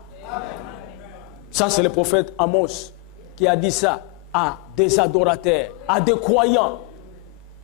Ça, c'est le prophète Amos qui a dit ça à des adorateurs, à des croyants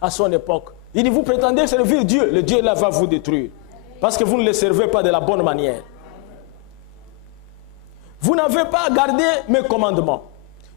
à son époque. Il dit, vous prétendez servir Dieu, le Dieu là va vous détruire. Parce que vous ne le servez pas de la bonne manière. Vous n'avez pas gardé mes commandements.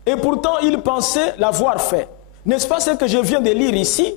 Et pourtant, il pensait l'avoir fait. N'est-ce pas ce que je viens de lire ici?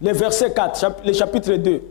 Le verset 4, le chapitre 2.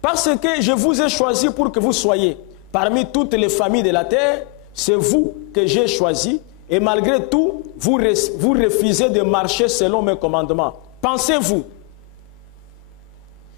Parce que je vous ai choisi pour que vous soyez parmi toutes les familles de la terre, c'est vous que j'ai choisi, et malgré tout, vous refusez de marcher selon mes commandements. Pensez-vous,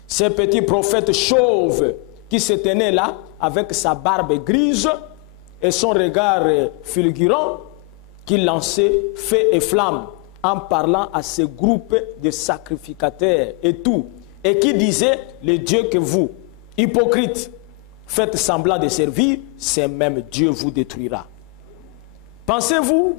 ce petit prophète chauve qui se tenait là, avec sa barbe grise et son regard fulgurant, qui lançait feu et flamme, en parlant à ce groupe de sacrificateurs et tout, et qui disait, le Dieu que vous, hypocrites, faites semblant de servir, c'est même Dieu vous détruira. Pensez-vous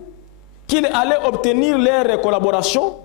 qu'il allait obtenir leur collaboration?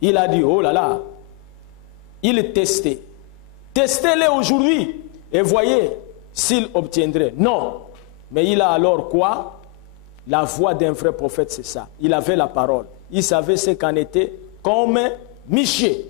Il a dit, oh là là, il testait. Testez-les aujourd'hui et voyez s'il obtiendrait. Non, mais il a alors quoi? La voix d'un vrai prophète, c'est ça. Il avait la parole. Il savait ce qu'en était comme Michée.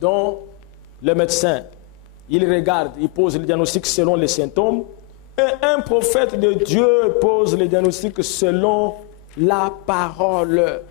Donc, le médecin, il regarde, il pose le diagnostic selon les symptômes. Et un prophète de Dieu pose le diagnostic selon la parole.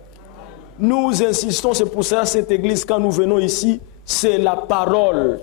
Nous insistons, c'est pour ça cette église, quand nous venons ici, c'est la parole.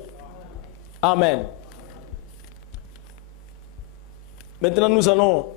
Amen. Maintenant, nous allons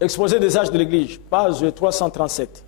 exposer des âges de l'église, page 337.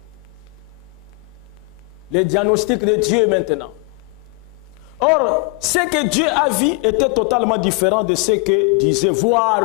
Le diagnostic de Dieu maintenant. Or, ce que Dieu a vu était totalement différent de ce que disait voir.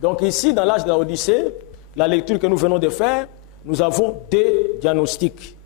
Donc ici, dans l'âge de la Odyssée, la lecture que nous venons de faire, nous avons deux diagnostics.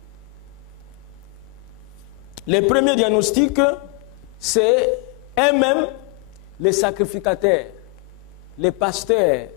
Le premier diagnostic, c'est eux-mêmes les sacrificateurs, les pasteurs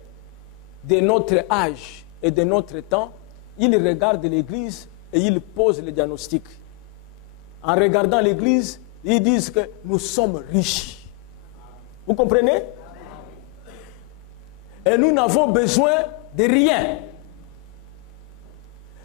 de notre âge et de notre temps. Ils regardent l'église et ils posent le diagnostic. En regardant l'église, ils disent que nous sommes riches. Vous comprenez? Et nous n'avons besoin de rien.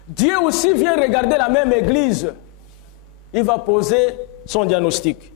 Dieu aussi vient regarder la même église. Il va poser son diagnostic.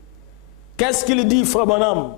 Qu'est-ce qu'il dit, frère Branham?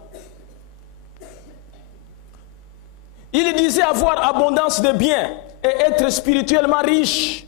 Il disait avoir abondance de biens et être spirituellement riche.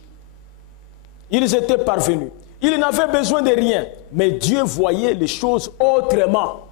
Ils étaient parvenus. Ils n'avaient besoin de rien. Mais Dieu voyait les choses autrement.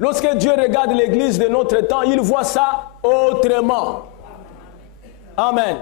Lorsque Dieu regarde l'église de notre temps, il voit ça autrement. Amen.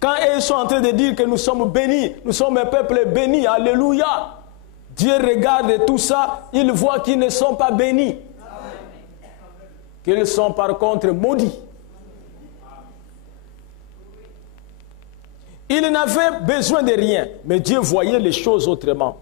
Quand ils sont en train de dire que nous sommes bénis, nous sommes un peuple béni, alléluia. Dieu regarde tout ça, il voit qu'ils ne sont pas bénis. Qu'ils sont par contre maudits. Ils n'avaient besoin de rien, mais Dieu voyait les choses autrement.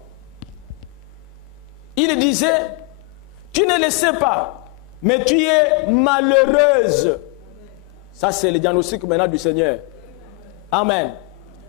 Il disait, tu ne le sais pas, mais tu es malheureuse. Ça, c'est le diagnostic maintenant du Seigneur. Amen.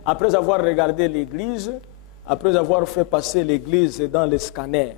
Après avoir regardé l'église, après avoir fait passer l'église dans les scanners.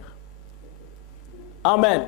Amen.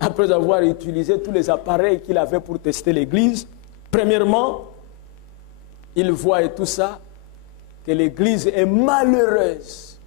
Après avoir utilisé tous les appareils qu'il avait pour tester l'église, premièrement, il voit et tout ça, que l'église est malheureuse.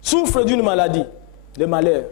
Souffre d'une maladie, de malheur.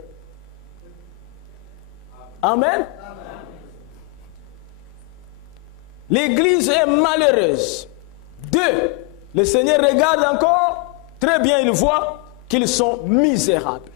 Amen. L'église est malheureuse. Deux, le Seigneur regarde encore, très bien il voit qu'ils sont misérables.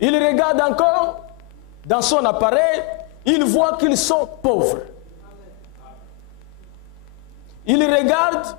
Il regarde encore dans son appareil, il voit qu'ils sont pauvres. Il regarde,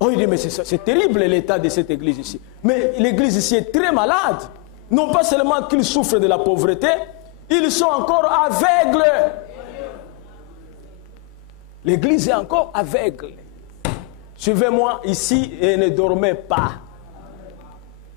oh, il dit, mais c'est terrible l'état de cette église ici. Mais l'église ici est très malade. Non pas seulement qu'ils souffrent de la pauvreté, ils sont encore aveugles. L'église est encore aveugle. Suivez-moi ici et ne dormez pas.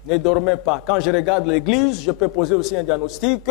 Ne dormez pas. Quand je regarde l'église, je peux poser aussi un diagnostic.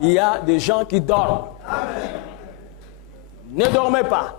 Il y a des gens qui dorment. Ne dormez pas.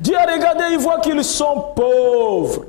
Dieu a regardé, il voit qu'ils sont pauvres.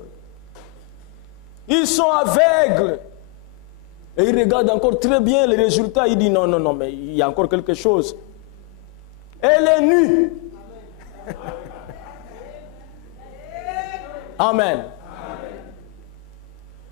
Ils sont aveugles. Et il regarde encore très bien les résultats. Il dit non, non, non, mais il y a encore quelque chose. Elle est nue. Amen.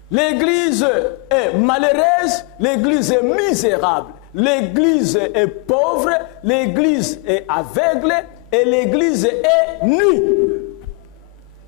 L'église est malheureuse, l'église est misérable, l'église est pauvre, l'église est aveugle et l'église est nue.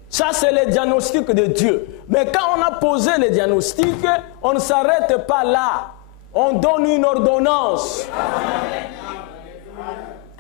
Ça, c'est le diagnostic de Dieu. Mais quand on a posé le diagnostic, on ne s'arrête pas là. On donne une ordonnance.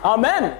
Amen.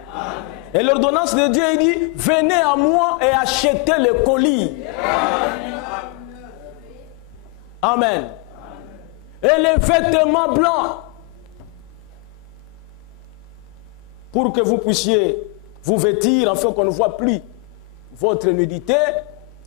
Et l'ordonnance de Dieu, il dit, venez à moi et achetez le colis. Amen. Et les vêtements blancs. Pour que vous puissiez vous vêtir, afin qu'on ne voit plus votre nudité,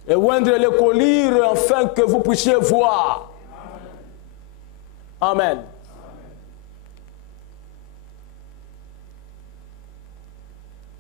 et oindre le colis, afin que vous puissiez voir. Amen.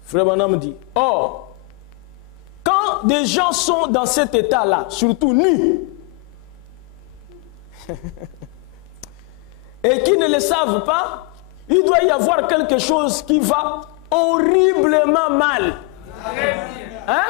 Frère Branham dit, or, quand des gens sont dans cet état-là, surtout nus, et qui ne le savent pas, il doit y avoir quelque chose qui va horriblement mal. Hein?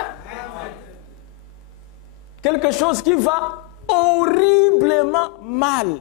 Quelque chose qui va horriblement mal.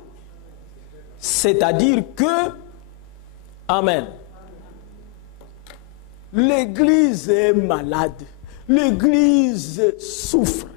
C'est-à-dire que, amen, l'église est malade, l'église souffre,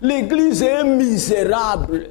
l'église est misérable,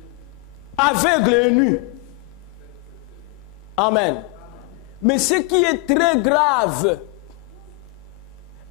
aveugle et nu. Amen. Mais ce qui est très grave,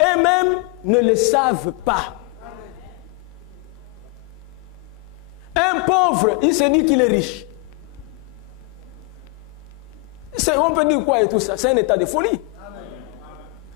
eux-mêmes ne le savent pas. Un pauvre, il se dit qu'il est riche. On peut dire quoi et tout ça? C'est un état de folie.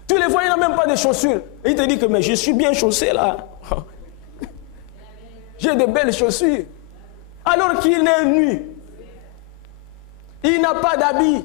Tu les vois, il n'a même pas de chaussures. Et il te dit que mais je suis bien chaussé là. J'ai de belles chaussures. Alors qu'il est nu. Il n'a pas d'habit.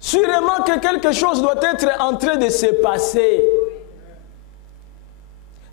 Sûrement que quelque chose doit être en train de se passer.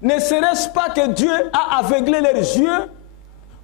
Ne serait-ce pas que Dieu a aveuglé leurs yeux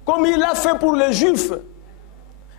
comme il l'a fait pour les Juifs?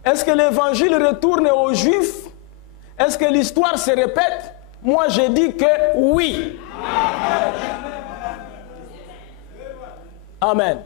Est-ce que l'évangile retourne aux Juifs? Est-ce que l'histoire se répète? Moi, je dis que oui. Amen.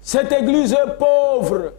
Cette église est pauvre.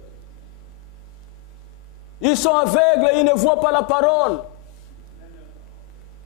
Ils sont aveugles et ils ne voient pas la parole.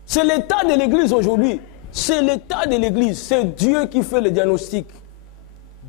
C'est l'état de l'église aujourd'hui. C'est l'état de l'église. C'est Dieu qui fait le diagnostic.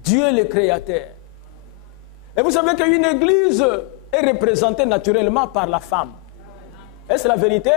Dieu le créateur. Et vous savez qu'une église est représentée naturellement par la femme. Est-ce la vérité?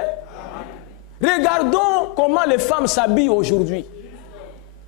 Regardons comment les femmes s'habillent aujourd'hui.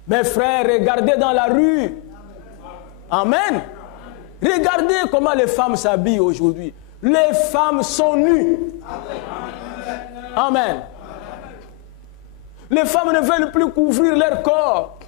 Mes frères, regardez dans la rue. Amen. Regardez comment les femmes s'habillent aujourd'hui. Les femmes sont nues. Amen. Les femmes ne veulent plus couvrir leur corps.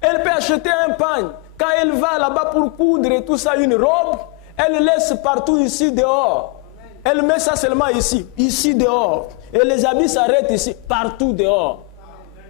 Elle peut acheter un pagne. Quand elle va là-bas pour coudre et tout ça, une robe, elle laisse partout ici dehors. Elle met ça seulement ici, ici dehors. Et les habits s'arrêtent ici, partout dehors.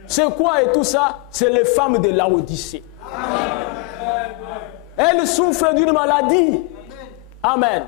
C'est quoi et tout ça? C'est les femmes de Laodicée. Elles souffrent d'une maladie. Amen.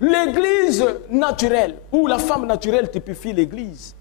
L'église naturelle, ou la femme naturelle typifie l'église.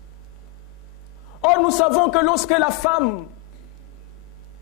Or, nous savons que lorsque la femme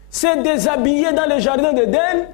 s'est déshabillée dans les jardins d'Éden,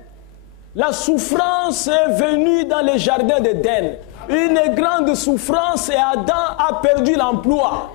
la souffrance est venue dans les jardins d'Éden. Une grande souffrance et Adam a perdu l'emploi.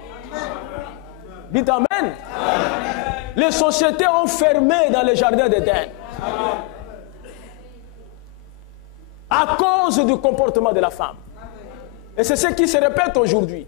Dites Amen. Amen. Les sociétés ont fermé dans les jardins d'Éden. à cause du comportement de la femme. Et c'est ce qui se répète aujourd'hui.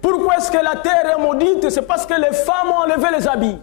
Pourquoi est-ce que la terre est maudite? C'est parce que les femmes ont enlevé les habits.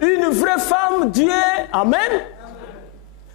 Une vraie femme, Dieu, amen,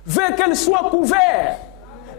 veut qu'elle soit couverte.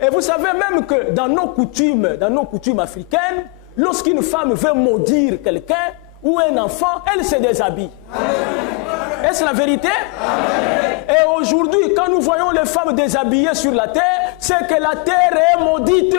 Et vous savez même que dans nos coutumes africaines, lorsqu'une femme veut maudire quelqu'un ou un enfant, elle se déshabille. Est-ce la vérité? Et aujourd'hui, quand nous voyons les femmes déshabillées sur la terre, c'est que la terre est maudite.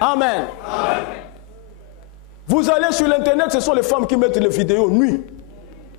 Amen. Vous allez sur l'internet, ce sont les femmes qui mettent les vidéos nues.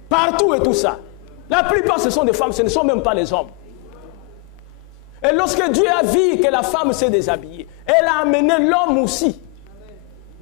Partout et tout ça. La plupart, ce sont des femmes, ce ne sont même pas les hommes. Et lorsque Dieu a vu que la femme s'est déshabillée, elle a amené l'homme aussi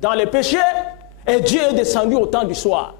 dans les péchés, et Dieu est descendu au temps du soir.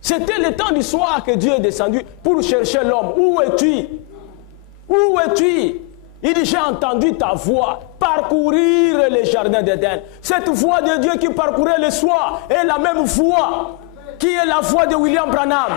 C'était le temps du soir que Dieu est descendu pour chercher l'homme. Où es-tu? Où es-tu? Il dit, j'ai entendu ta voix parcourir les jardins d'Éden. Cette voix de Dieu qui parcourait le soir est la même voix qui est la voix de William Branham,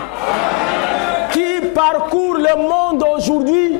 qui parcourt le monde aujourd'hui.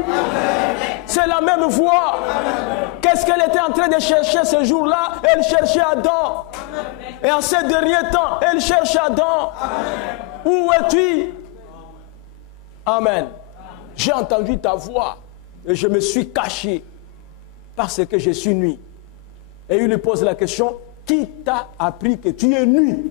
C'est la même voix. Qu'est-ce qu'elle était en train de chercher ce jour-là? Elle cherchait Adam. Et en ces derniers temps, elle cherche Adam. Où es-tu? Amen. J'ai entendu ta voix et je me suis caché parce que je suis nu. Et il lui pose la question, qui t'a appris que tu es nu?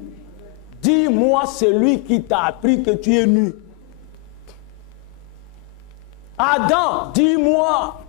Dis-moi celui qui t'a appris que tu es nu. Adam, dis-moi.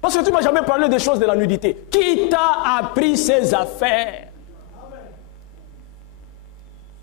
Parce que tu ne m'as jamais parlé des choses de la nudité. Qui t'a appris ces affaires?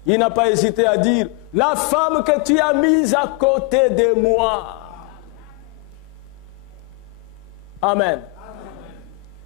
Il n'a pas hésité à dire, la femme que tu as mise à côté de moi. Amen.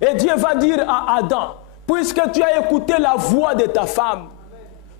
Et Dieu va dire à Adam, puisque tu as écouté la voix de ta femme,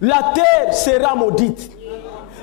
la terre sera maudite.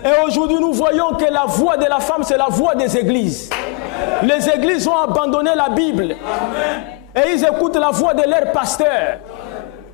Et aujourd'hui, nous voyons que la voix de la femme, c'est la voix des églises. Les églises ont abandonné la Bible. Et ils écoutent la voix de leurs pasteurs.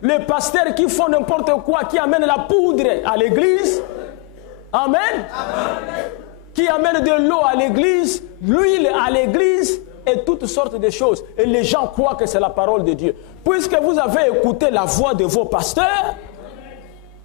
Les pasteurs qui font n'importe quoi, qui amènent la poudre à l'église. Amen. Qui amènent de l'eau à l'église, l'huile à l'église et toutes sortes de choses. Et les gens croient que c'est la parole de Dieu. Puisque vous avez écouté la voix de vos pasteurs,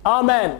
amen,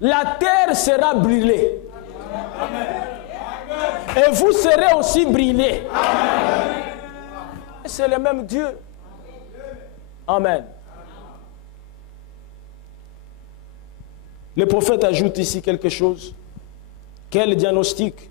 la terre sera brûlée. Et vous serez aussi brûlés. C'est le même Dieu. Amen. Le prophète ajoute ici quelque chose. Quel diagnostic?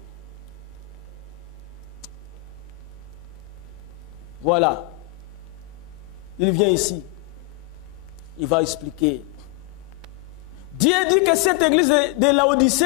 Voilà. Il vient ici. Il va expliquer. Dieu dit que cette église de Laodicée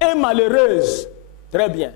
est malheureuse. Très bien.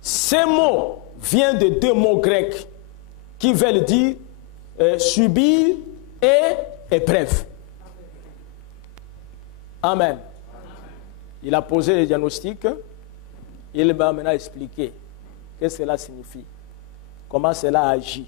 Ces mots viennent de deux mots grecs qui veulent dire subir et épreuve. Amen. Il a posé le diagnostic. Il va maintenant expliquer ce que cela signifie. Comment cela agit.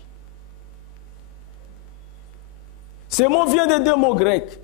Ces mots viennent de deux mots grecs.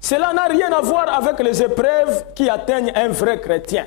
Cela n'a rien à voir avec les épreuves qui atteignent un vrai chrétien.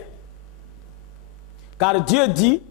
Car Dieu dit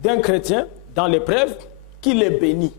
d'un chrétien, dans l'épreuve, qu'il est béni.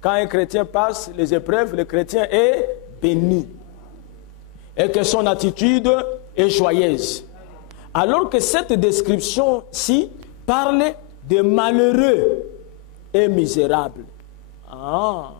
Quand un chrétien passe les épreuves, le chrétien est béni. Et que son attitude est joyeuse. Alors que cette description-ci parle de malheureux et misérables. Ah,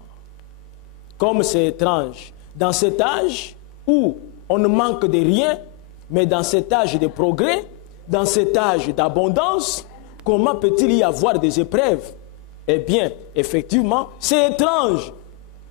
comme c'est étrange. Dans cet âge où on ne manque de rien, mais dans cet âge de progrès, dans cet âge d'abondance, comment peut-il y avoir des épreuves? Eh bien, effectivement, c'est étrange.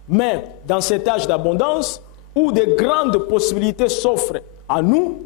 Mais dans cet âge d'abondance, où de grandes possibilités s'offrent à nous,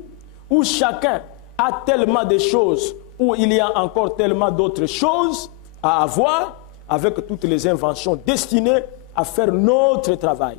où chacun a tellement de choses, où il y a encore tellement d'autres choses à avoir, avec toutes les inventions destinées à faire notre travail.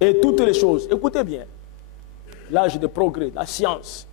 Et toutes les choses, écoutez bien, l'âge de progrès, la science,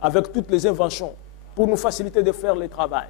avec toutes les inventions, pour nous faciliter de faire le travail.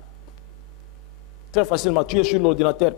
Très facilement, tu es sur l'ordinateur,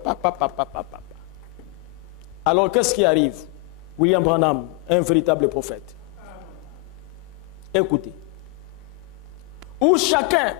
Alors, qu'est-ce qui arrive? William Branham, un véritable prophète. Écoutez, où chacun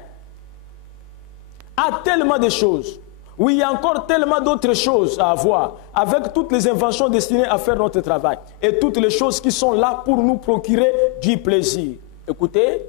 a tellement de choses, où il y a encore tellement d'autres choses à avoir, avec toutes les inventions destinées à faire notre travail, et toutes les choses qui sont là pour nous procurer du plaisir. Écoutez,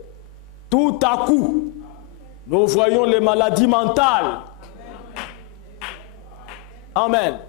tout à coup, nous voyons les maladies mentales. Amen.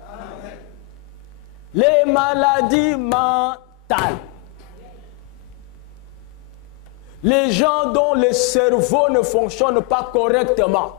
Les maladies mentales. Les gens dont le cerveau ne fonctionne pas correctement.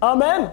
Amen.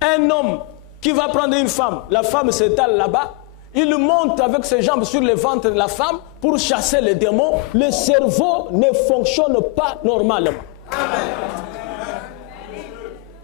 Un homme qui va prendre une femme, la femme s'étale là-bas, il monte avec ses jambes sur le ventre de la femme pour chasser les démons. Le cerveau ne fonctionne pas normalement.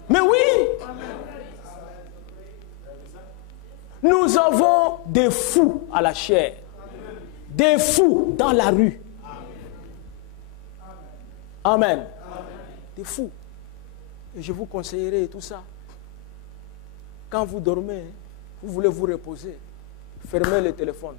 Mais oui, nous avons des fous à la chair, des fous dans la rue. Amen. Des fous. Et je vous conseillerais tout ça. Quand vous dormez, vous voulez vous reposer, fermez le téléphone.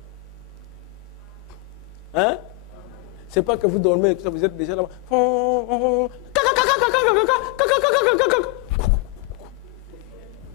Hein? C'est pas que vous dormez, vous êtes déjà là.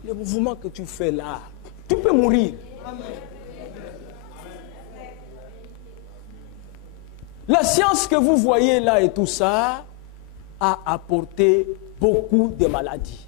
Le mouvement que tu fais là, tu peux mourir. La science que vous voyez là et tout ça a apporté beaucoup de maladies.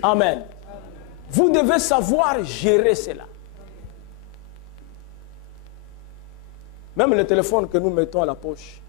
Amen. Vous devez savoir gérer cela. Même le téléphone que nous mettons à la poche,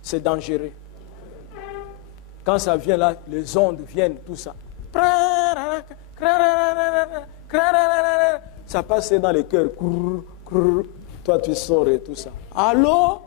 c'est dangereux. Quand ça vient là, les ondes viennent, tout ça. Ça passe dans les cœurs. Toi, tu sors et tout ça. Allô?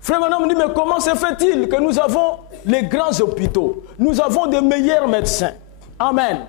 Frère Manon me dit, mais comment se fait-il que nous avons les grands hôpitaux? Nous avons des meilleurs médecins. Amen.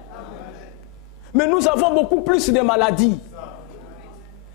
Mais nous avons beaucoup plus de maladies.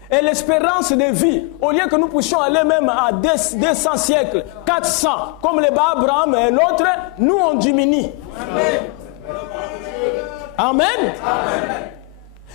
Et l'espérance de vie, au lieu que nous puissions aller même à 200 siècles, 400, comme les bas Abraham et l'autre, nous on diminue. Amen. Amen.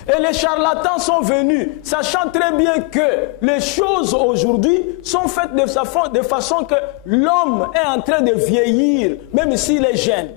Et les charlatans sont venus, sachant très bien que les choses aujourd'hui sont faites de façon que l'homme est en train de vieillir, même s'il est jeune.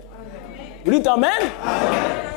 Vous dites Amen.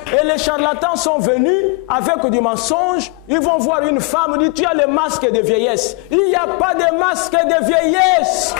Et les charlatans sont venus avec du mensonge. Ils vont voir une femme, dit tu as le masque de vieillesse. Il n'y a pas de masque de vieillesse.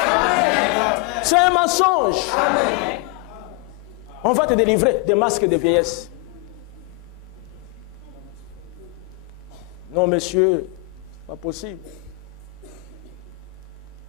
C'est un mensonge. On va te délivrer des masques de vieillesse. Non, monsieur, pas possible.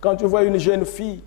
Quand tu vois une jeune fille,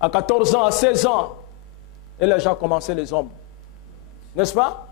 à 14 ans, à 16 ans, elle a déjà commencé les hommes. N'est-ce pas?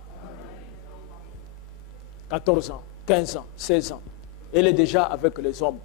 14 ans, 15 ans, 16 ans. Elle est déjà avec les hommes.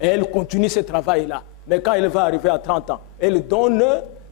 Et elle continue ce travail-là. Mais quand elle va arriver à 30 ans, elle donne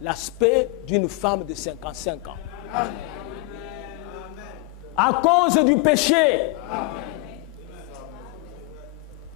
l'aspect d'une femme de 55 ans. Amen. À cause du péché. Amen.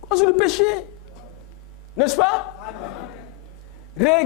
À cause du péché. N'est-ce pas? Amen.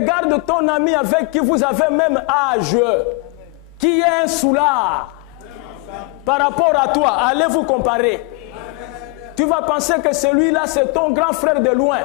Regarde ton ami avec qui vous avez même âge, qui est un soulard. Par rapport à toi, allez vous comparer. Tu vas penser que celui-là, c'est ton grand frère de loin.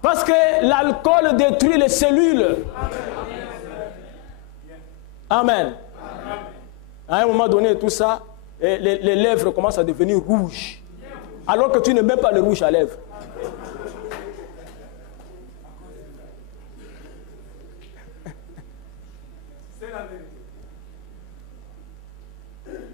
Parce que l'alcool détruit les cellules. Amen. À un moment donné, tout ça, les lèvres commencent à devenir rouges. Alors que tu ne mets pas le rouge à lèvres.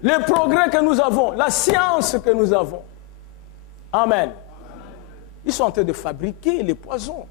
Les progrès que nous avons, la science que nous avons. Amen. Ils sont en train de fabriquer les poisons.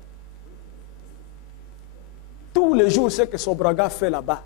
Tous les jours, c'est ce que Sobraga fait là-bas.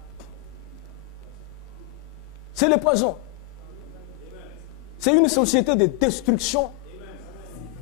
C'est les poisons. C'est une société de destruction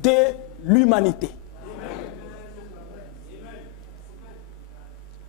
de l'humanité.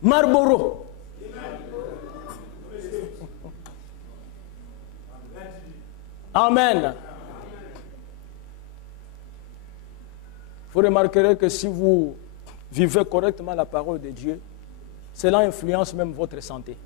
Marlboro. Amen. Vous remarquerez que si vous vivez correctement la parole de Dieu, cela influence même votre santé.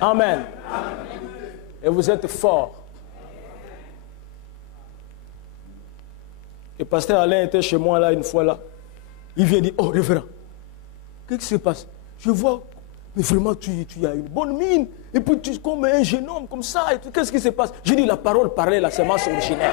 Amen. Et vous êtes forts. Et pasteur Alain était chez moi là une fois là. Il vient dire, oh révérend, qu'est-ce qui se passe? Je vois, mais vraiment tu as une bonne mine. Et puis tu es comme un jeune homme comme ça. Qu'est-ce qui se passe? J'ai dit, la parole parlait, la semence originelle.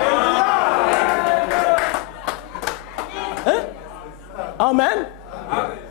Hein? Amen.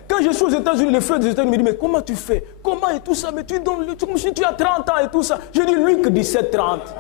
Quand je suis aux États-Unis, les frères des États-Unis me disent, mais comment tu fais? Comment et tout ça? Mais tu donnes, comme si tu as 30 ans et tout ça. Je dis, Luc 17, 30.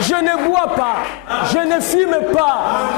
Je ne bois pas. Je ne fume pas.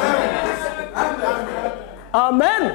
Amen.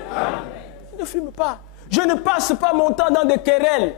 Je ne fume pas. Je ne passe pas mon temps dans des querelles.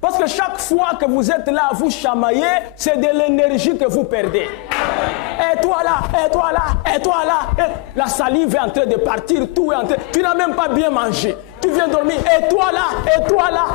Parce que chaque fois que vous êtes là, vous chamaillez, c'est de l'énergie que vous perdez. Et toi là, et toi là, et toi là. Et la salive est en train de partir, tout est en train. Tu n'as même pas bien mangé. Tu viens dormir, et toi là, et toi là.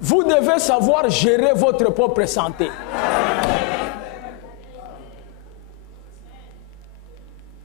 Vous devez savoir gérer votre propre santé.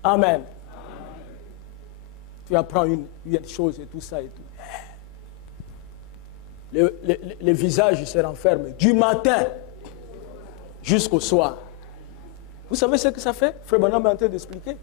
Amen. Tu apprends une chose et tout ça et tout. Le visage se renferme du matin jusqu'au soir. Vous savez ce que ça fait? Frère Branham est en train d'expliquer.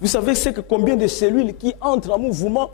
Vous savez combien de cellules qui entrent en mouvement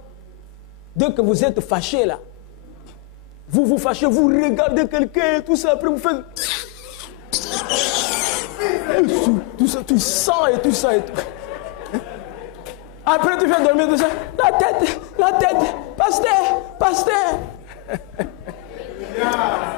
dès que vous êtes fâché là. Vous vous fâchez, vous regardez quelqu'un et tout ça, après vous faites... Tout ça, tu sens et tout ça et tout. Après tu viens dormir, tout ça. La tête, pasteur.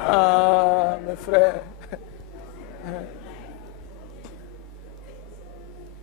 Ah, mes frères.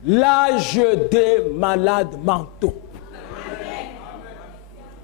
L'âge des malades mentaux.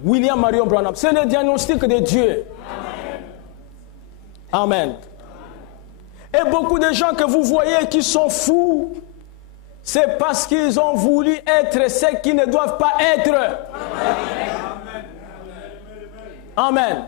William Marion Branham, c'est le diagnostic de Dieu. Amen. Et beaucoup de gens que vous voyez qui sont fous, c'est parce qu'ils ont voulu être ce qu'ils ne doivent pas être. Amen.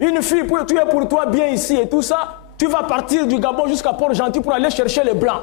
Une fille, tu es pour toi bien ici et tout ça, tu vas partir du Gabon jusqu'à Port-Gentil pour aller chercher les blancs.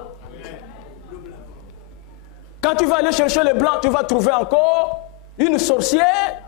Quand tu vas aller chercher les blancs, tu vas trouver encore une sorcière,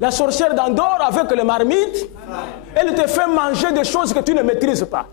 la sorcière d'Andorre avec les marmites. Elle te fait manger des choses que tu ne maîtrises pas.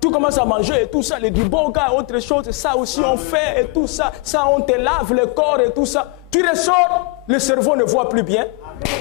Tu commences à manger et tout ça, les duboga, autre chose, ça aussi on fait et tout ça. Ça on te lave le corps et tout ça. Tu ressors, le cerveau ne voit plus bien.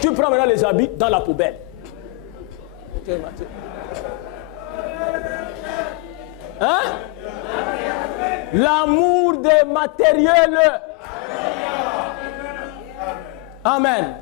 Tu prends maintenant les habits dans la poubelle. Hein? L'amour des matériels. Amen.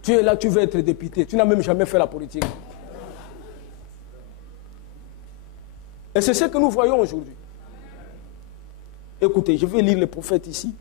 Tu es là, tu veux être député. Tu n'as même jamais fait la politique. Et c'est ce que nous voyons aujourd'hui. Écoutez, je vais lire le prophète ici.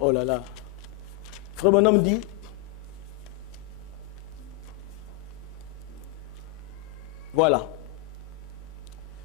Oh là là. Frère Bonhomme dit, voilà.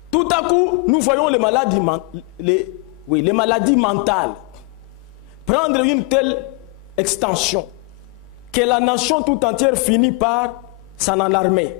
Tout à coup, nous voyons les maladies mentales prendre une telle extension que la nation tout entière finit par s'en alarmer.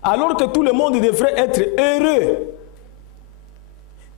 Alors que tout le monde devrait être heureux,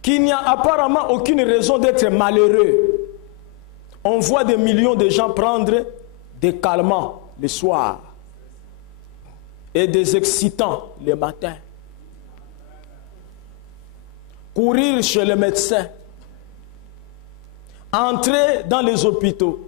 qu'il n'y a apparemment aucune raison d'être malheureux. On voit des millions de gens prendre des calmants le soir et des excitants le matin. Courir chez le médecin, entrer dans les hôpitaux.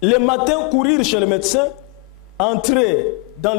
Le matin, courir chez le médecin, entrer dans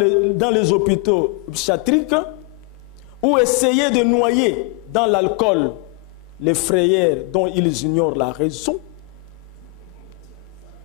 les hôpitaux psychiatriques ou essayer de noyer dans l'alcool les frayeurs dont ils ignorent la raison.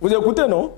Vous écoutez, non?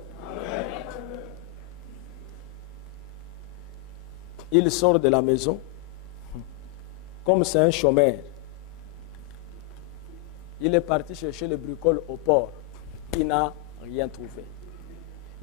Il sort de la maison comme c'est un chômeur. Il est parti chercher le bricole au port. Il n'a rien trouvé.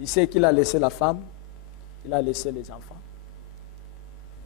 Il sait qu'il a laissé la femme, il a laissé les enfants.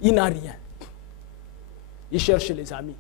Il n'a rien. Il cherche les amis.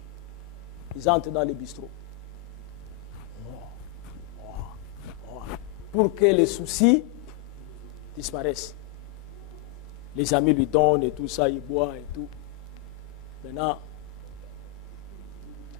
Ils entrent dans les bistrots. pour que les soucis disparaissent. Les amis lui donnent et tout ça, il boit et tout. Maintenant,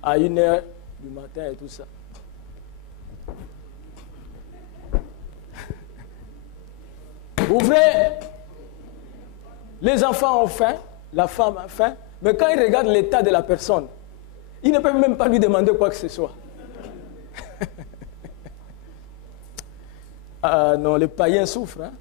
à 1h du matin et tout ça. Ouvrez, les enfants ont faim, la femme a faim, mais quand ils regardent l'état de la personne, ils ne peuvent même pas lui demander quoi que ce soit. Ah non, les païens souffrent. Hein?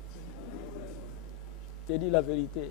Je te dis la vérité.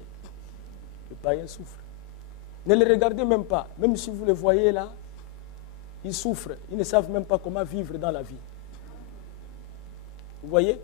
Les païens souffrent. Ne les regardez même pas. Même si vous les voyez là, ils souffrent. Ils ne savent même pas comment vivre dans la vie. Vous voyez?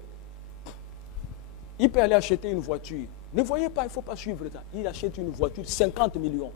Il peut aller acheter une voiture. Ne voyez pas, il ne faut pas suivre ça. Il achète une voiture, 50 millions.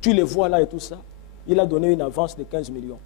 Tu les vois là et tout ça. Il a donné une avance de 15 millions.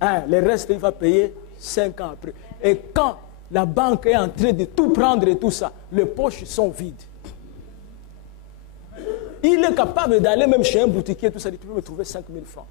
Le reste, il va payer 5 ans après. Et quand la banque est en train de tout prendre et tout ça, les poches sont vides. Il est capable d'aller même chez un boutiquier, tout ça, tu peux me trouver 5 000 francs.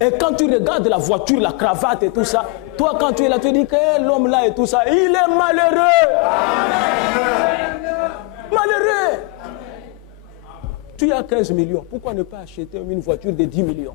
Et quand tu regardes la voiture, la cravate et tout ça, toi quand tu es là, tu dis que l'homme là et tout ça, il est malheureux. Malheureux. Tu as 15 millions, pourquoi ne pas acheter une voiture de 10 millions?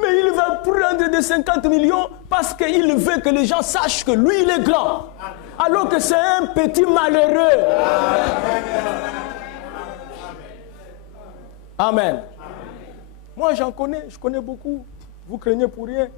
Mais il va prendre des 50 millions parce qu'il veut que les gens sachent que lui, il est grand. Alors que c'est un petit malheureux. Amen. Moi, j'en connais, je connais beaucoup. Vous craignez pour rien.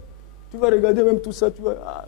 Tu vas regarder même tout ça, tu vas... Ah,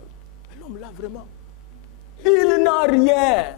l'homme là, vraiment, il n'a rien.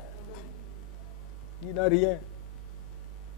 Il n'a rien.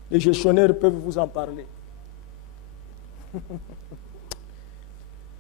Les gestionnaires peuvent vous en parler.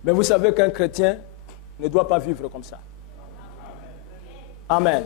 Mais vous savez qu'un chrétien ne doit pas vivre comme ça. Amen.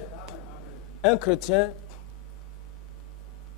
Un chrétien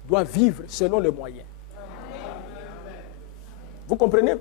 doit vivre selon les moyens. Vous comprenez?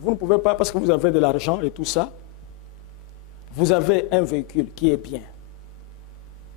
Vous ne pouvez pas, parce que vous avez de l'argent et tout ça, vous avez un véhicule qui est bien,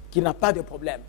qui n'a pas de problème.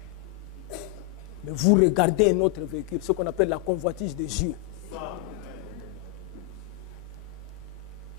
Mais vous regardez un autre véhicule, ce qu'on appelle la convoitise des yeux.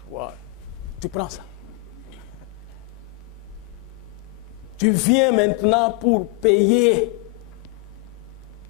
Voilà. Tu prends ça. Tu viens maintenant pour payer.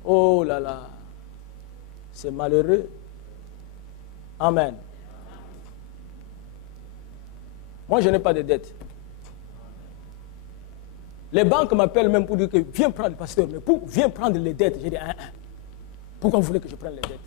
Oh là là. C'est malheureux. Amen. Moi, je n'ai pas de dette. Les banques m'appellent même pour dire que viens prendre, pasteur, mais viens prendre les dettes. J'ai dit, pourquoi vous voulez que je prenne les dettes?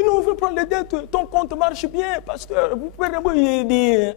Non, on veut prendre les dettes, ton compte marche bien, pasteur. Vous pouvez me dire,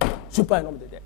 je ne suis pas un homme de dette.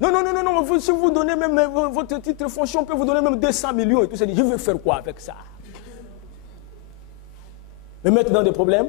Non, si vous donnez même votre titre foncier, on peut vous donner même 200 millions et tout ça. Je veux faire quoi avec ça? Me mettre dans des problèmes?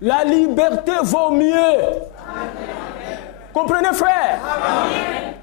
La liberté vaut mieux. Amen. Comprenez, frère? Amen.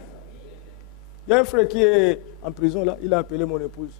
Il y a un frère qui est en prison là, il a appelé mon épouse.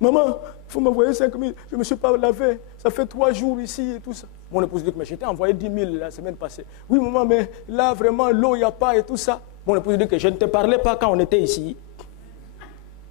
Maman, il faut m'envoyer 5 000, je ne me suis pas lavé, ça fait 3 jours ici et tout ça. Mon épouse dit que je t'ai envoyé 10 000 la semaine passée. Oui maman, mais là vraiment l'eau, il n'y a pas et tout ça. Mon épouse dit que je ne te parlais pas quand on était ici,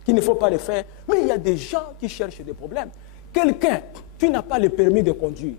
qu'il ne faut pas le faire. Mais il y a des gens qui cherchent des problèmes. Quelqu'un, tu n'as pas le permis de conduire,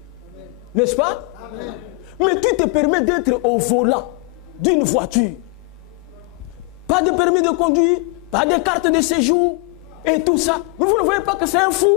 n'est-ce pas? Amen. Mais tu te permets d'être au volant d'une voiture. Pas de permis de conduire, pas de carte de séjour et tout ça. Mais vous ne voyez pas que c'est un fou?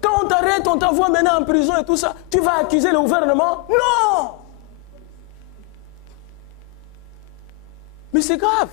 Quand on t'arrête, on t'envoie maintenant en prison et tout ça, tu vas accuser le gouvernement? Non! Mais c'est grave.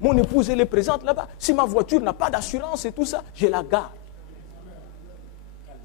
Mon épouse, elle est présente là-bas. Si ma voiture n'a pas d'assurance et tout ça, je la garde.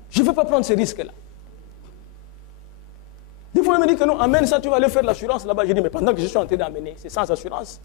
Je ne veux pas prendre ce risque-là. Des fois, il me dit que non, amène ça, tu vas aller faire l'assurance là-bas. Je dis, mais pendant que je suis en train d'amener, c'est sans assurance.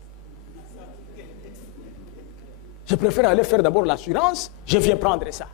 Je préfère aller faire d'abord l'assurance, je viens prendre ça.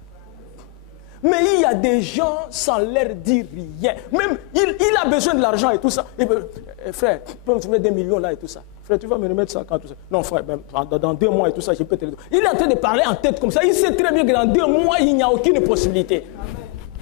Mais il y a des gens sans leur dire rien. Même, il a besoin de l'argent et tout ça. Et ben, frère, tu peux me mettre des millions là et tout ça. Frère, tu vas me remettre ça quand tout ça. Non, frère, même, dans 2 mois et tout ça, je peux te le donner. Il est en train de parler en tête comme ça. Il sait très bien que dans 2 mois, il n'y a aucune possibilité.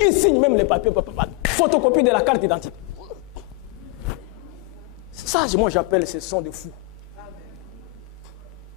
Il signe même les papiers, photocopie de la carte d'identité. Ça, moi, j'appelle ce sont des fous.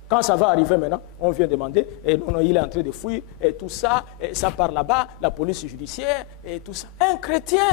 Quand ça va arriver maintenant, on vient demander, et non, il est en train de fouiller, et tout ça, et ça part là-bas, la police judiciaire, et tout ça. Un chrétien.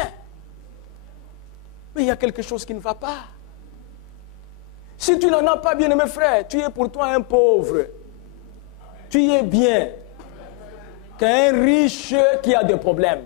Mais il y a quelque chose qui ne va pas. Si tu n'en as pas, bien aimé frère, tu es pour toi un pauvre. Tu y es bien. Qu'un riche qui a des problèmes.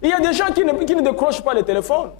Il y a des gens qui ne décrochent pas le téléphone.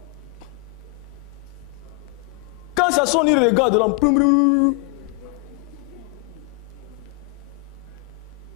Quand ça sonne, ils regardent là.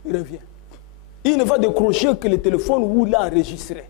Il revient. Il ne va décrocher que le téléphone où il a enregistré.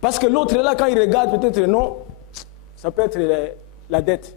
Parce que l'autre est là, quand il regarde, peut-être non, ça peut être la dette.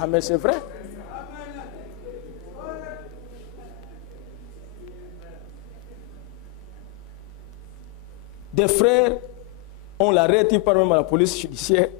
Ah, mais c'est vrai. Des frères, on l'arrête, il parle même à la police judiciaire.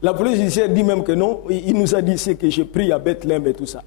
La police judiciaire dit même que non, il nous a dit c'est que j'ai pris à Bethléem et tout ça.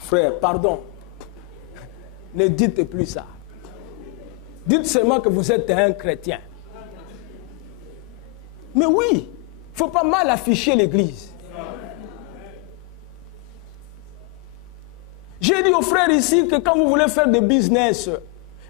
Frère, pardon. Ne dites plus ça. Dites seulement que vous êtes un chrétien. Mais oui, il ne faut pas mal afficher l'église. J'ai dit aux frères ici que quand vous voulez faire des business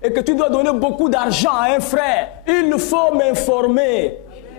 et que tu dois donner beaucoup d'argent à un frère, il faut m'informer,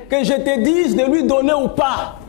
que je te dise de lui donner ou pas.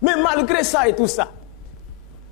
Mais malgré ça et tout ça,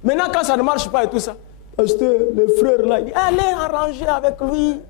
maintenant quand ça ne marche pas et tout ça, pasteur, le frère là, il dit, allez arranger avec lui.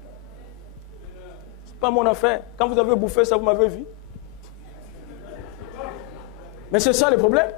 C'est pas mon affaire. Quand vous avez bouffé ça, vous m'avez vu. Mais c'est ça le problème.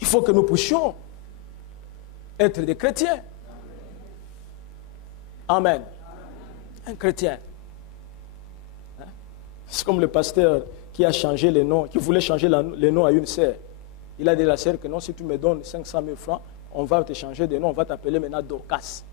Il faut que nous puissions être des chrétiens. Amen. Un chrétien. Hein? C'est comme le pasteur qui a changé les noms, qui voulait changer les noms à une sœur. Il a dit à la sœur que non, si tu me donnes 500 000 francs, on va te changer de nom, on va t'appeler maintenant Dorcas.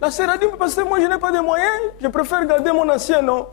La sœur a dit, parce que moi je n'ai pas de moyens, je préfère garder mon ancien nom.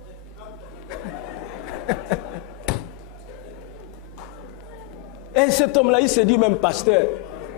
Et cet homme-là, il s'est dit même pasteur,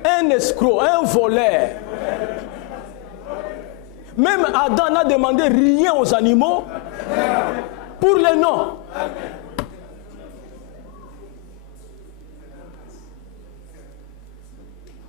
un escroc, un voleur. Même Adam n'a demandé rien aux animaux pour les noms.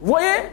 Vous voyez?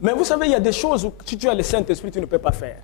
Mais vous savez, il y a des choses où si tu as le Saint-Esprit, tu ne peux pas faire.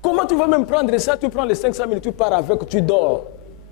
Comment tu vas même prendre ça? Tu prends les 500 000, tu pars avec, tu dors.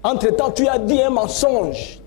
Entre-temps, tu as dit un mensonge.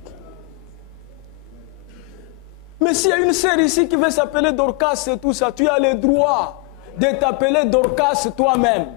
Mais s'il y a une sœur ici qui veut s'appeler Dorcas et tout ça, tu as le droit de t'appeler Dorcas toi-même.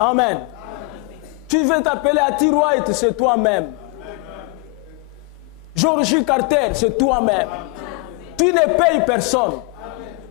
Amen. Tu veux t'appeler Hattie White, c'est toi-même. Georgie Carter, c'est toi-même. Tu ne payes personne.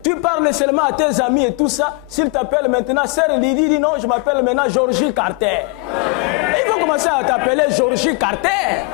Tu parles seulement à tes amis et tout ça. S'il t'appelle maintenant, sœur Lydie dit non, je m'appelle maintenant Georgie Carter. Il faut commencer à t'appeler Georgie Carter.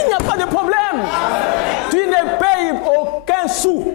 Il n'y a pas de problème. Tu ne payes aucun sou.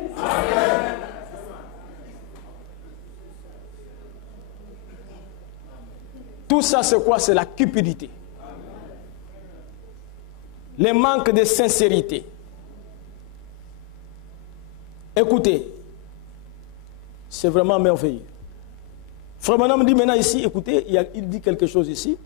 Tout ça, c'est quoi? C'est la cupidité. Le manque de sincérité. Écoutez, c'est vraiment merveilleux. Frère Branham dit maintenant ici, écoutez, il dit quelque chose ici.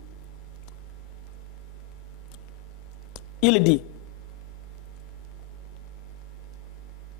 Il dit,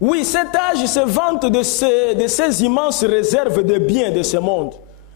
oui, cet âge se vante de ces immenses réserves de biens de ce monde,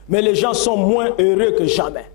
mais les gens sont moins heureux que jamais.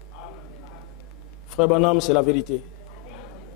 Frère Branham, c'est la vérité.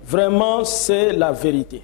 Vraiment, c'est la vérité.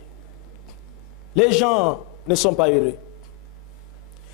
Les gens ne sont pas heureux.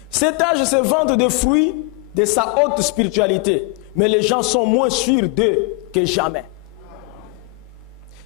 Cet âge se vante des fruits de sa haute spiritualité, mais les gens sont moins sûrs d'eux que jamais.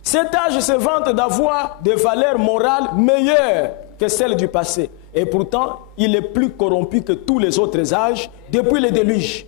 Cet âge se vante d'avoir des valeurs morales meilleures que celles du passé, et pourtant, il est plus corrompu que tous les autres âges depuis le déluge.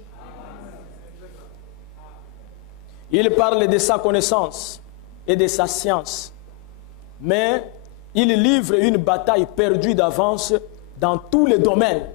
Il parle de sa connaissance et de sa science, mais il livre une bataille perdue d'avance dans tous les domaines,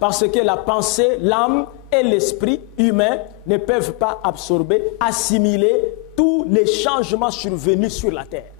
parce que la pensée, l'âme et l'esprit humain ne peuvent pas absorber, assimiler tous les changements survenus sur la terre.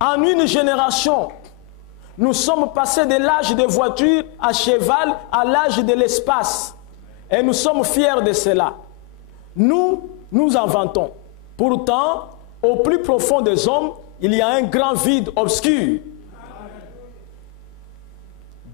En une génération, nous sommes passés de l'âge des voitures à cheval à l'âge de l'espace. Et nous sommes fiers de cela. Nous inventons. Pourtant, au plus profond des hommes, il y a un grand vide obscur.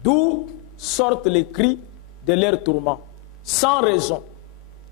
D'où sortent les cris de leur tourment, sans raison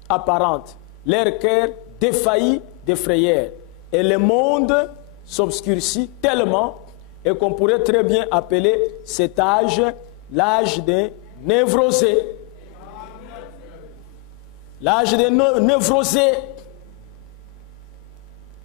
apparente, leur cœur défaillit de frayeur. Et le monde s'obscurcit tellement et qu'on pourrait très bien appeler cet âge l'âge des névrosés. L'âge des névrosés.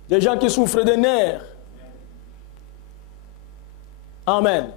Des gens qui souffrent des nerfs. Amen.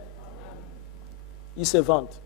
Ils se vantent.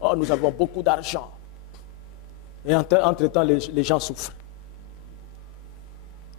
Oh, nous avons beaucoup d'argent. Et entre-temps, les gens souffrent.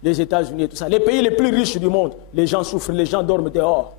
Les États-Unis et tout ça. Les pays les plus riches du monde, les gens souffrent, les gens dorment dehors.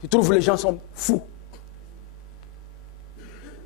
Tu trouves les gens sont fous.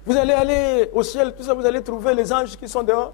Vous allez aller au ciel, tout ça, vous allez trouver les anges qui sont dehors.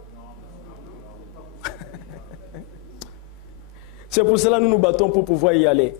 C'est pour cela que nous nous battons pour pouvoir y aller.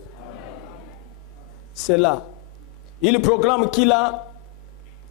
C'est là. Il proclame qu'il a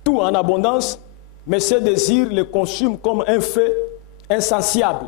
tout en abondance, mais ses désirs le consument comme un feu insatiable.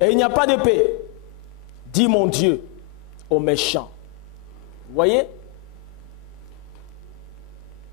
Et il n'y a pas de paix, dit mon Dieu aux méchants. Vous voyez?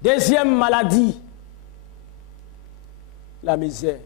Deuxième maladie, la misère.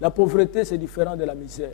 La pauvreté, c'est différent de la misère.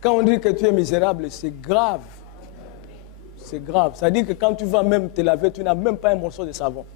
Quand on dit que tu es misérable, c'est grave. C'est grave. Ça veut dire que quand tu vas même te laver, tu n'as même pas un morceau de savon.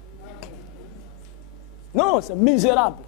Non, c'est misérable.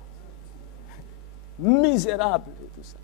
Misérable et tout ça.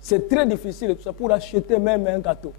C'est très difficile et tout ça pour acheter même un gâteau.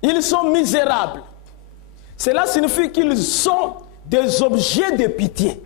Ils sont misérables. Cela signifie qu'ils sont des objets de pitié.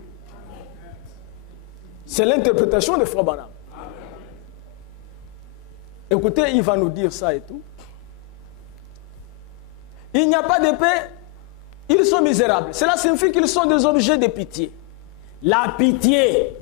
C'est l'interprétation de Frère Branham. Écoutez, il va nous dire ça et tout. Il n'y a pas de paix, ils sont misérables. Cela signifie qu'ils sont des objets de pitié. La pitié,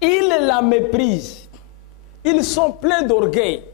ils la méprisent. Ils sont pleins d'orgueil.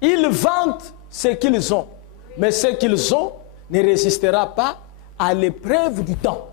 Ils vantent ce qu'ils ont. Mais ce qu'ils ont ne résistera pas à l'épreuve du temps.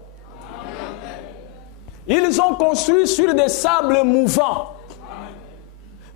Ils ont construit sur des sables mouvants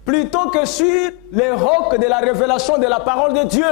plutôt que sur les rocs de la révélation de la parole de Dieu.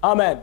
Amen.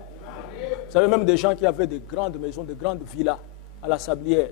Vous savez, même des gens qui avaient de grandes maisons, de grandes villas à la Sablière.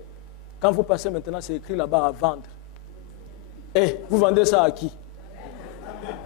Quand vous passez maintenant, c'est écrit là-bas à vendre. Et vous vendez ça à qui?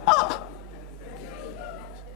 Ah!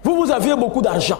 Vous aviez beaucoup d'argent.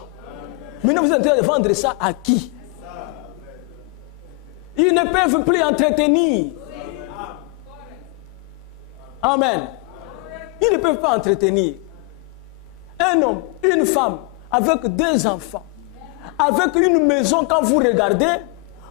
Maintenant, vous êtes en train de vendre ça à qui? Ils ne peuvent plus entretenir. Amen. Ils ne peuvent pas entretenir. Un homme, une femme, avec 2 enfants, avec une maison, quand vous regardez,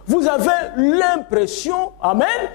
vous avez l'impression, amen,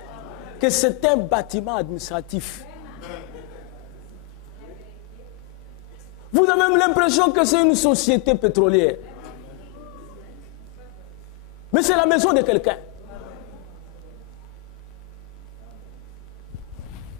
que c'est un bâtiment administratif. Vous avez même l'impression que c'est une société pétrolière. Mais c'est la maison de quelqu'un.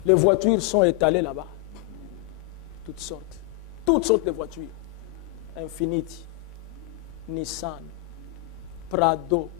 Les voitures sont étalées là-bas. Toutes sortes de voitures. Infiniti, Nissan, Prado,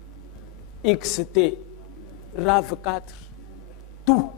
XT, RAV4, tout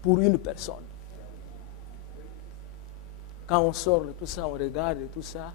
pour une personne. Quand on sort de tout ça, on regarde tout ça,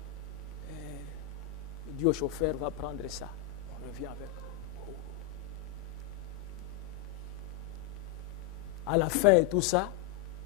on dit au chauffeur, va prendre ça. On revient avec. À la fin de tout ça,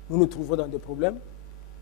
nous nous trouvons dans des problèmes.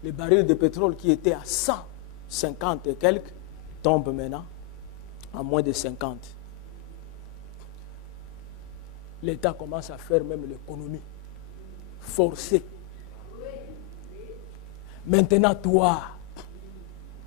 Les barils de pétrole qui étaient à 150 et quelques tombent maintenant à moins de 50. L'État commence à faire même l'économie forcée. Maintenant, toi,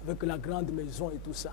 avec la grande maison et tout ça,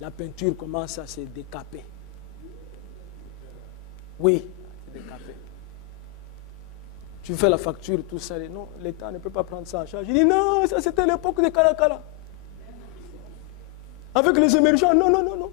la peinture commence à se décaper. Oui, se décaper. Tu fais la facture, tout ça, et non, l'État ne peut pas prendre ça en charge. Il dit non, ça c'était l'époque de Kalakala. Avec les émergents, non.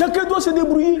Chacun doit se débrouiller.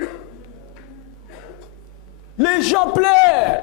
Les gens pleurent.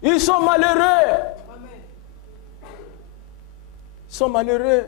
Ils sont malheureux. Ils sont malheureux.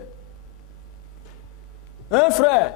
Hein, frère?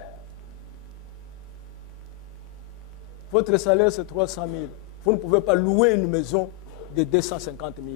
Votre salaire, c'est 300 000. Vous ne pouvez pas louer une maison de 250 000.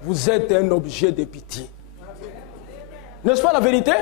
Vous êtes un objet de pitié. N'est-ce pas la vérité?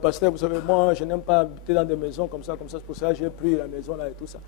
Pasteur, vous savez, moi, je n'aime pas habiter dans des maisons comme ça. C'est pour ça que j'ai pris la maison là et tout ça.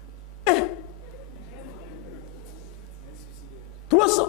300.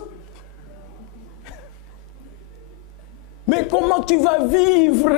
Mais comment tu vas vivre?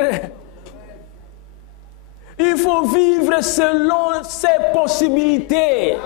Il faut vivre selon ses possibilités.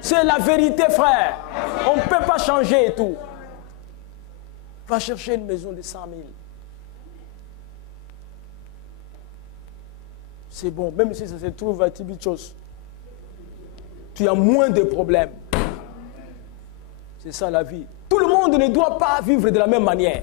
C'est la vérité, frère. On ne peut pas changer et tout. Va chercher une maison de 100 000. C'est bon, même si ça se trouve à Tibichos. Tu as moins de problèmes. C'est ça la vie. Tout le monde ne doit pas vivre de la même manière.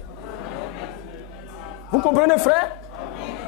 Vous comprenez, frère?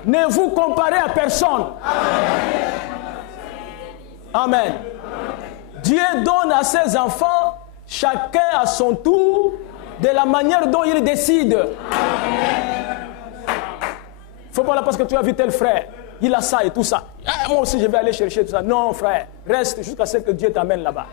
Ne vous comparez à personne. Amen. Dieu donne à ses enfants, chacun à son tour, de la manière dont il décide. Il ne faut pas là parce que tu as vu tel frère, il a ça et tout ça. Ah, moi aussi je vais aller chercher tout ça. Non, frère, reste jusqu'à ce que Dieu t'amène là-bas.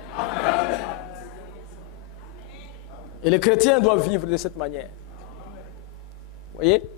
Et les chrétiens doivent vivre de cette manière. Vous voyez?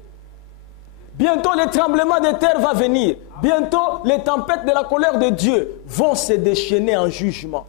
Bientôt, le tremblement de terre va venir. Bientôt, les tempêtes de la colère de Dieu vont se déchaîner en jugement.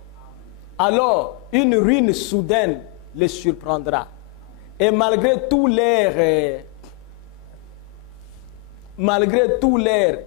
Alors, une ruine soudaine les surprendra. Et malgré tous leurs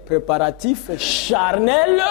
préparatifs charnels,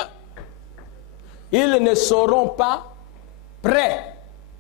ils ne seront pas prêts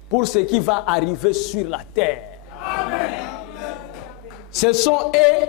pour ce qui va arriver sur la terre. Amen. Ce sont eux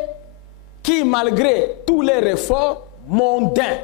qui, malgré tous les efforts mondains,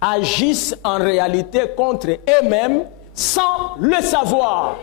agissent en réalité contre eux-mêmes sans le savoir.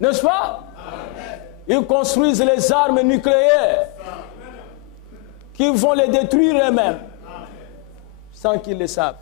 N'est-ce pas? Ils construisent les armes nucléaires qui vont les détruire eux-mêmes sans qu'ils le savent.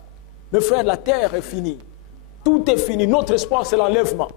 Mes frères, la terre est finie. Tout est fini. Notre espoir, c'est l'enlèvement.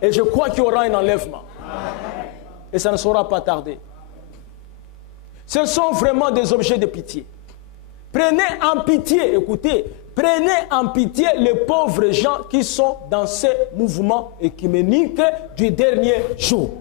Et je crois qu'il y aura un enlèvement. Et ça ne sera pas tardé. Ce sont vraiment des objets de pitié. Prenez en pitié, écoutez, prenez en pitié les pauvres gens qui sont dans ces mouvements écuméniques du dernier jour.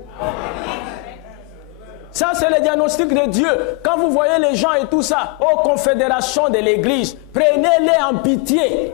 Ça, c'est le diagnostic de Dieu. Quand vous voyez les gens et tout ça, aux confédérations de l'Église, prenez-les en pitié.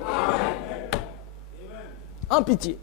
En pitié.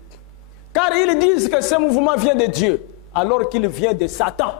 Car ils disent que ce mouvement vient de Dieu, alors qu'il vient de Satan.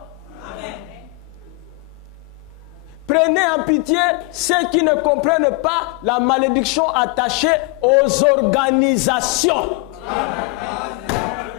Prenez en pitié ceux qui ne comprennent pas la malédiction attachée aux organisations.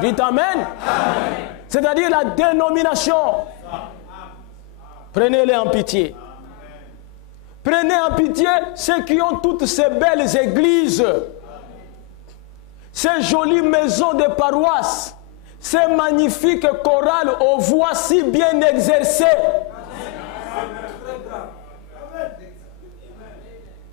Dites Amen. C'est-à-dire la dénomination. Prenez-les en pitié. Prenez en pitié ceux qui ont toutes ces belles églises, ces jolies maisons de paroisse, ces magnifiques chorales aux voix si bien exercées.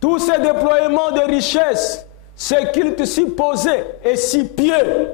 Tous ces déploiements de richesses, ces cultes si posés et si pieux,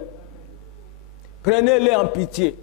prenez-les en pitié.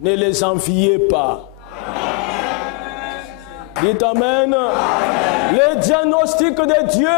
Ne les enviez pas. Dites Amen. Le diagnostic de Dieu.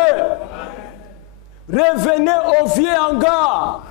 Revenez au vieux hangar,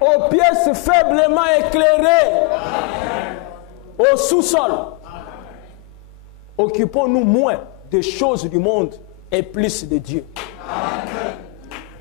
aux pièces faiblement éclairées, au sous-sol. Occupons-nous moins des choses du monde et plus de Dieu.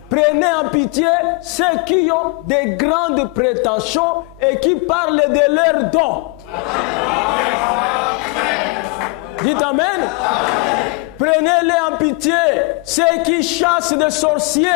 Prenez en pitié ceux qui ont des grandes prétentions et qui parlent de leurs dons. Dites Amen. Prenez-les en pitié ceux qui chassent des sorciers,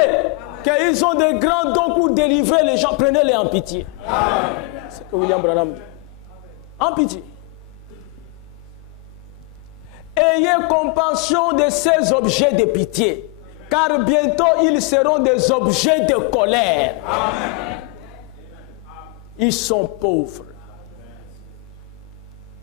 qu'ils ont des grands dons pour délivrer les gens. Prenez-les en pitié. C'est ce que William Branham dit. En pitié. Ayez compassion de ces objets de pitié, car bientôt ils seront des objets de colère. Ils sont pauvres.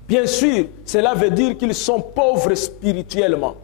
Bien sûr, cela veut dire qu'ils sont pauvres spirituellement.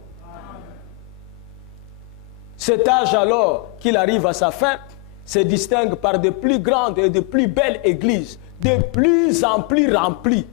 Cet âge alors qu'il arrive à sa fin se distingue par de plus grandes et de plus belles églises, de plus en plus remplies,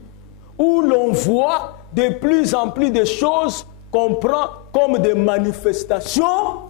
où l'on voit de plus en plus de choses qu'on prend comme des manifestations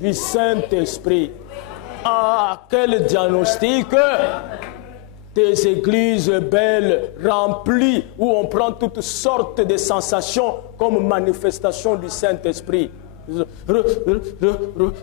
du Saint-Esprit. Ah, quel diagnostic! Des églises belles, remplies, où on prend toutes sortes de sensations comme manifestation du Saint-Esprit.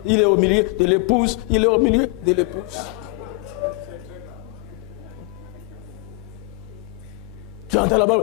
Il est au milieu de l'épouse, il est au milieu de l'épouse. Tu entends là-bas.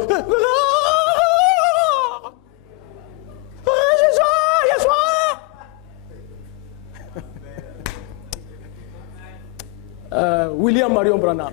William Marion Branham.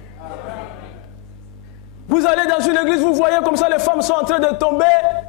Vous allez dans une église, vous voyez comme ça, les femmes sont en train de tomber,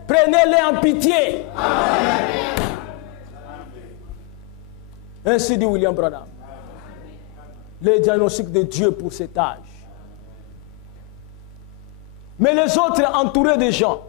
prenez-les en pitié. Amen. Ainsi dit William Branham. Le diagnostic de Dieu pour cet âge. Mais les autres entourés des gens,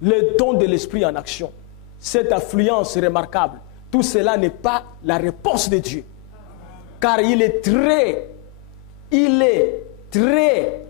les dons de l'esprit en action, cette affluence remarquable, tout cela n'est pas la réponse de Dieu. Car il est très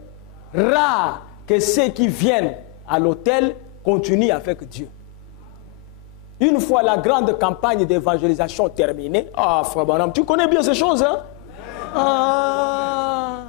rare que ceux qui viennent à l'autel continuent avec Dieu. Une fois la grande campagne d'évangélisation terminée, ah, frère Branham, tu connais bien ces choses, hein? Ah,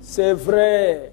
c'est vrai.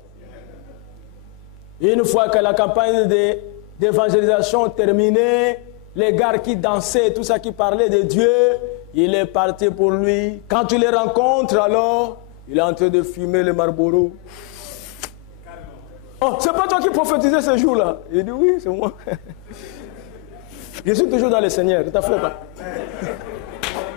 Une fois que la campagne d'évangélisation terminée, les gars qui dansaient, tout ça qui parlait de Dieu, il est parti pour lui. Quand tu les rencontres, alors, il est en train de fumer le Marlboro. Oh, c'est pas toi qui prophétisais ce jour-là? Il dit oui, c'est moi. Je suis toujours dans le Seigneur, ne t'affole pas.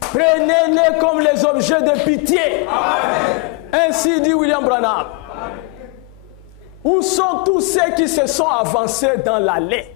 Prenez-les comme les objets de pitié. Ainsi dit William Branham. Où sont tous ceux qui se sont avancés dans l'allée?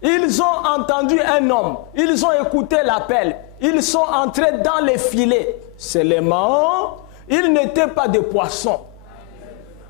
Ils ont entendu un homme, ils ont écouté l'appel, ils sont entrés dans les filets. Seulement, ils n'étaient pas des poissons.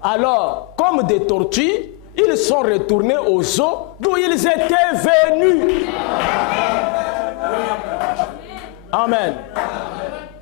Alors, comme des tortues, ils sont retournés aux eaux d'où ils étaient venus. Amen.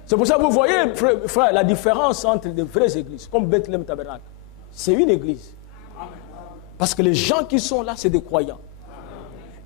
C'est pour ça que vous voyez, frère, la différence entre de vraies églises, comme Bethlehem Tabernacle. C'est une église. Parce que les gens qui sont là, c'est des croyants.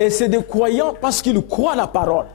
Et c'est des croyants parce qu'ils croient la parole.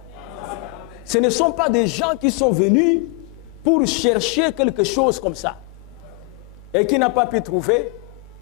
Ce ne sont pas des gens qui sont venus pour chercher quelque chose comme ça. Et qui n'a pas pu trouver,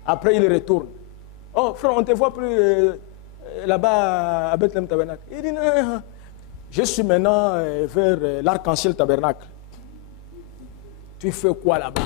après ils retournent. Oh frère, on ne te voit plus là-bas à Bethlehem Tabernacle. Il dit, non, je suis maintenant vers l'Arc-en-Ciel Tabernacle. Tu fais quoi là-bas?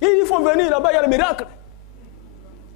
Il faut venir, là-bas il y a le miracle.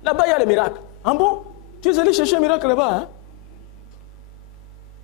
Là-bas il y a le miracle. Ah bon? Tu es allé chercher un miracle là-bas, hein?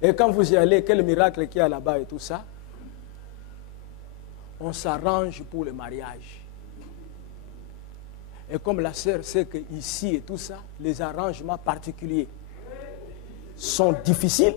Et quand vous y allez, quel miracle qu'il y a là-bas et tout ça? On s'arrange pour le mariage. Et comme la sœur sait qu'ici et tout ça, les arrangements particuliers sont difficiles.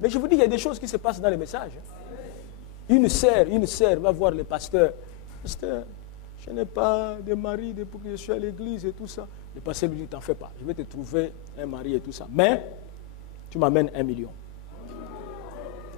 Mais je vous dis, il y a des choses qui se passent dans les messages. Une sœur va voir le pasteur. Pasteur, je n'ai pas de mari depuis que je suis à l'église et tout ça. Le pasteur lui dit, t'en fais pas, je vais te trouver un mari et tout ça. Mais, tu m'amènes 1 million.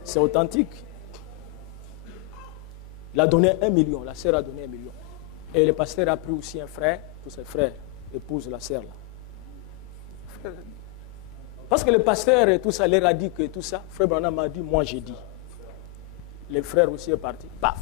C'est authentique. Il a donné 1 million, la sœur a donné 1 million. Et le pasteur a pris aussi un frère, tous ses frères épousent la sœur là. Parce que le pasteur et tout ça, les radiques et tout ça, frère Branham m'a dit, moi j'ai dit. Le frère aussi est parti, paf.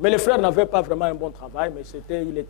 Mais le frère n'avait pas vraiment un bon travail, mais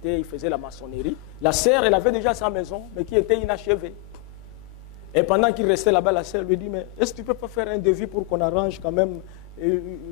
il faisait la maçonnerie. La sœur, elle avait déjà sa maison, mais qui était inachevée. Et pendant qu'il restait là-bas, la sœur lui dit, mais est-ce que tu ne peux pas faire un devis pour qu'on arrange quand même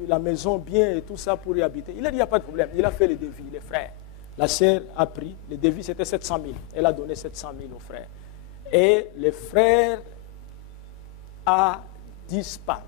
la maison bien et tout ça pour y habiter? Il a dit, il n'y a pas de problème. Il a fait le devis, les frères. La sœur a pris, le devis c'était 700 000. Elle a donné 700 000 au frère. Et le frère a disparu.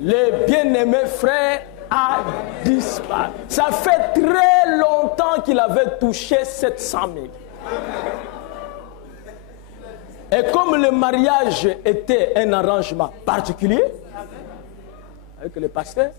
Le bien-aimé frère a disparu. Ça fait très longtemps qu'il avait touché 700 000. Et comme le mariage était un arrangement particulier, avec le pasteur,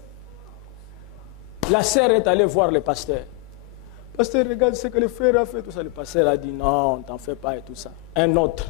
la sœur est allée voir le pasteur. Pasteur, regarde ce que le frère a fait, tout ça. Le pasteur a dit non, t'en fais pas et tout ça. Un autre.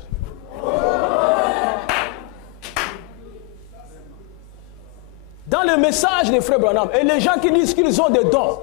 Dans le message des frères Branham, et les gens qui disent qu'ils ont des dons,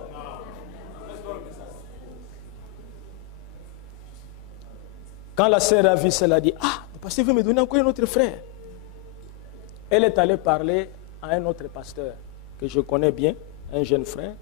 quand la sœur a vu ça, elle a dit, ah, le pasteur veut me donner encore un autre frère. Elle est allée parler à un autre pasteur que je connais bien, un jeune frère.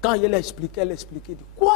Quand elle a expliqué, elle dit, quoi?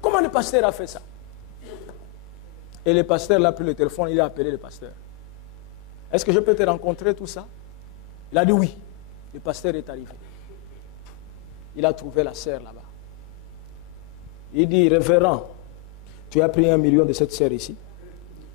Comment le pasteur a fait ça? Et le pasteur l'a pris le téléphone, il a appelé le pasteur. Est-ce que je peux te rencontrer, tout ça? Il a dit oui. Le pasteur est arrivé. Il a trouvé la sœur là-bas. Il dit, révérend, tu as pris 1 million de cette sœur ici?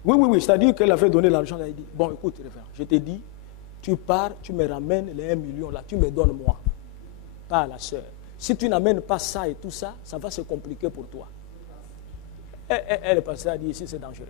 Oui, c'est-à-dire qu'elle avait donné l'argent. Elle a dit, bon, écoute, révérend, je t'ai dit, tu pars, tu me ramènes les 1 million là, tu me donnes moi, pas à la sœur. Si tu n'amènes pas ça et tout ça, ça va se compliquer pour toi. Et le pasteur a dit, ici c'est dangereux.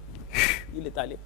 Il est allé.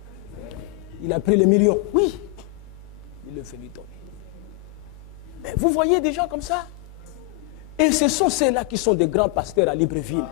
Il a pris les millions. Oui. Il le fait lui donner. Mais vous voyez des gens comme ça? Et ce sont ceux-là qui sont des grands pasteurs à Libreville.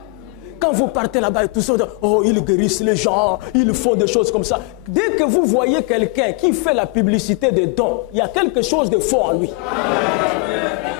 Quand vous partez là-bas et tout ça, oh, ils guérissent les gens, ils font des choses comme ça. Dès que vous voyez quelqu'un qui fait la publicité des dons, il y a quelque chose de faux en lui.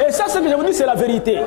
Et ça, ce que je vous dis, c'est la vérité.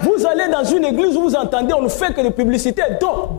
Vous allez dans une église où vous entendez, on ne fait que des publicités, don.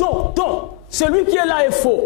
Celui qui est là est faux.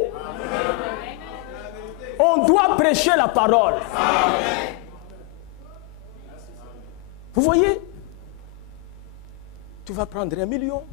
On doit prêcher la parole. Vous voyez? Tu vas prendre 1 million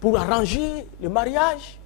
pour arranger le mariage.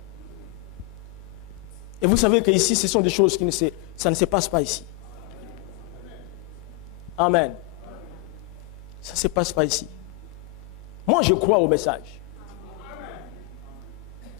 Et vous savez qu'ici, ce sont des choses qui ça ne se passe pas ici. Amen. Ça ne se passe pas ici. Moi, je crois au message.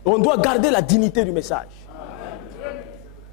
On doit garder la dignité du message.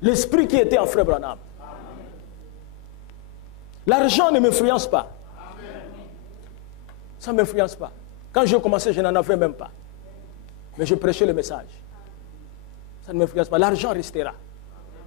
L'esprit qui était en frère Branham. L'argent ne m'influence pas. Ça ne m'influence pas. Quand j'ai commencé, je n'en avais même pas. Mais je prêchais le message. Ça ne m'influence pas. L'argent restera.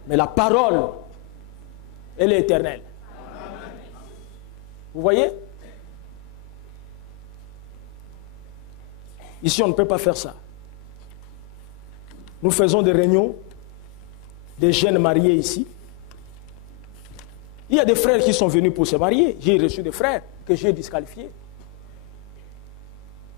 Mais la parole, elle est éternelle. Vous voyez? Ici, on ne peut pas faire ça. Nous faisons des réunions, des jeunes mariés ici. Il y a des frères qui sont venus pour se marier. J'ai reçu des frères que j'ai disqualifiés.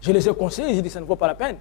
Je les ai conseillés, j'ai dit ça ne vaut pas la peine.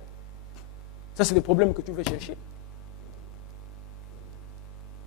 Ça, c'est des problèmes que tu veux chercher.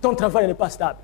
Ton travail n'est pas stable.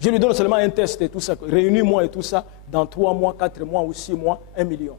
Je lui donne seulement un test et tout ça. Réunis-moi et tout ça. Dans 3 mois, 4 mois ou 6 mois, 1 million.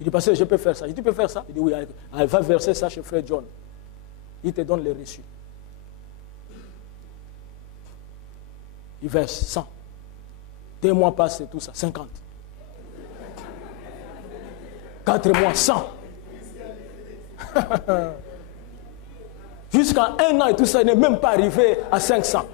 Il dit, pasteur, je peux faire ça. Je dis, tu peux faire ça? Il dit, oui, elle va verser ça chez frère John. Il te donne les reçus. Il verse 100. 2 mois passent et tout ça, 50. 4 mois, 100. Jusqu'à 1 an et tout ça, il n'est même pas arrivé à 500.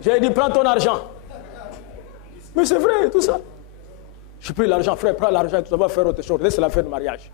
J'ai dit, prends ton argent. Mais c'est vrai, tout ça. Je prie l'argent, frère, prends l'argent, tu vas faire autre chose. Laisse la faire de mariage.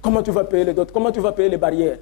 Comment tu vas payer les dots? Comment tu vas payer les barrières?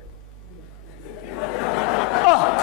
Ah!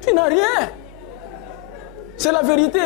Tu n'as rien. C'est la vérité.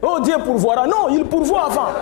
Oh, Dieu pourvoira. Non, il pourvoit avant.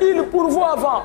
Il pourvoit avant.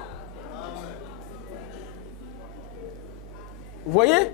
Vous voyez?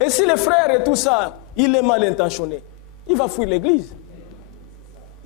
Et si les frères et tout ça, il est mal intentionné, il va fuir l'église.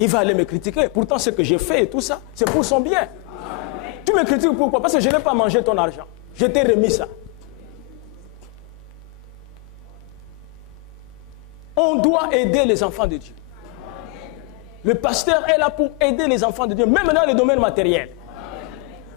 Il va aller me critiquer. Pourtant, ce que j'ai fait et tout ça, c'est pour son bien. Tu me critiques pourquoi? Parce que je n'ai pas mangé ton argent. Je t'ai remis ça. On doit aider les enfants de Dieu. Le pasteur est là pour aider les enfants de Dieu, même dans le domaine matériel.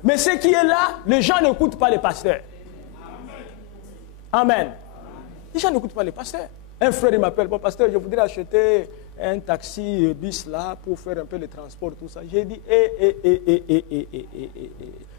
Mais ce qui est là, les gens n'écoutent pas les pasteurs. Amen. Les gens n'écoutent pas les pasteurs. Un frère, il m'appelle, bon pasteur, je voudrais acheter un taxi bis là pour faire un peu le transport, tout ça. J'ai dit,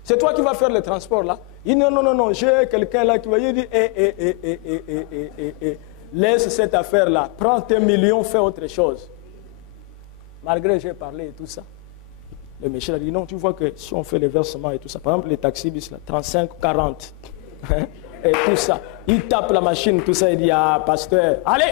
c'est toi qui vas faire le transport là? Il dit, non, j'ai quelqu'un là qui va. Il dit, laisse cette affaire là, prends tes millions, fais autre chose. malgré que j'ai parlé et tout ça. Le Michel a dit, non, tu vois que si on fait les versements et tout ça, par exemple les taxis, là, 35, 40, hein, et tout ça, il tape la machine, tout ça, il dit, ah, pasteur, allez.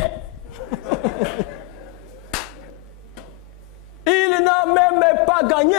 Il n'a même pas gagné.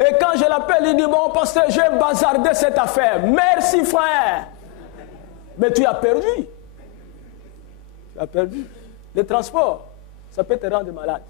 Et quand je l'appelle, il dit, bon, pasteur, j'ai bazardé cette affaire. Merci, frère. Mais tu as perdu. Tu as perdu. Le transport, ça peut te rendre malade.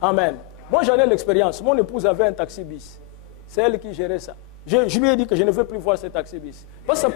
Amen. Moi, j'en ai l'expérience. Mon épouse avait un taxi bis. C'est elle qui gérait ça. Je lui ai dit que je ne veux plus voir ce taxi bis. Parce que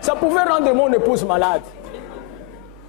ça pouvait rendre mon épouse malade.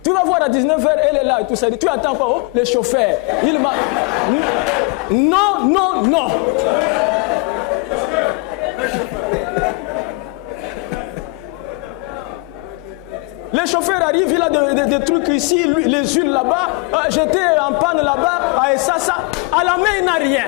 Tu vas voir à 19h, elle est là et tout ça. Tu attends pas, oh, le chauffeur. Il m'a... Non, non, non. Le chauffeur arrive, il a des trucs ici, les huiles là-bas. J'étais en panne là-bas, et ça. À la main, il n'a rien.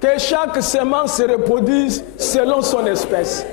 Que chaque semence se reproduise selon son espèce.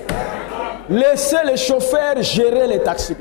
Laissez les chauffeurs gérer les taxis.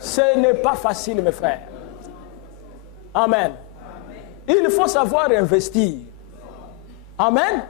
Ce n'est pas facile, mes frères. Amen. Il faut savoir investir. Amen.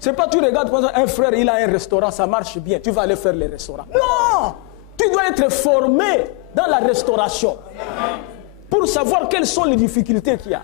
C'est pas tu regardes par exemple, un frère, il a un restaurant, ça marche bien, tu vas aller faire les restaurants. Non! Tu dois être formé dans la restauration pour savoir quelles sont les difficultés qu'il y a.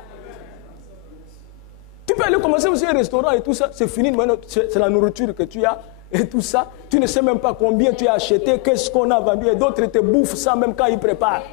Tu peux aller commencer aussi un restaurant et tout ça, c'est fini, maintenant c'est la nourriture que tu as et tout ça. Tu ne sais même pas combien tu as acheté, qu'est-ce qu'on a vendu et d'autres te bouffent ça même quand ils préparent.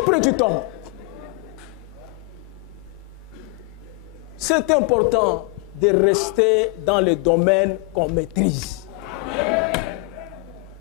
Après tu tombes. C'est important de rester dans le domaine qu'on maîtrise.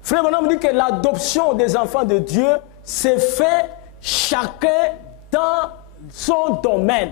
Frère Branham dit que l'adoption des enfants de Dieu s'est fait chacun dans son domaine.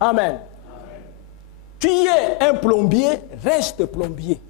Amen. Tu es un plombier, reste plombier.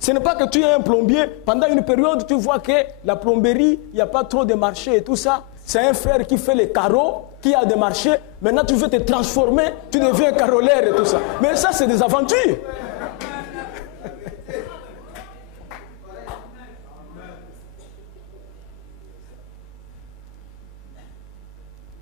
Ce n'est pas que tu es un plombier, pendant une période tu vois que la plomberie, il n'y a pas trop de marché et tout ça. C'est un frère qui fait les carreaux, qui a des marchés. Maintenant, tu veux te transformer, tu deviens carolaire et tout ça. Mais ça, c'est des aventures.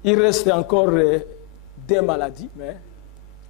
Il reste encore des maladies, mais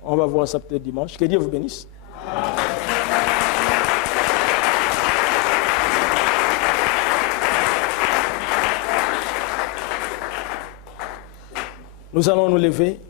on va voir ça peut-être dimanche. Que Dieu vous bénisse. Nous allons nous lever.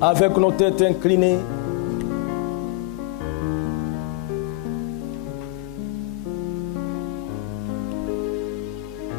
Avec nos têtes inclinées.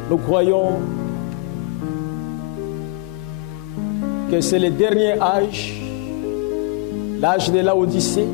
Nous croyons que c'est le dernier âge, l'âge de l'Odyssée.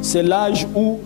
C'est l'âge où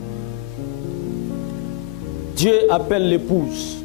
Dieu appelle l'épouse.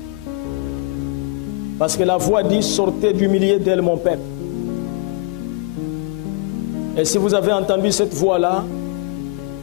Parce que la voix dit, sortez du milieu d'elle, mon peuple. Et si vous avez entendu cette voix-là,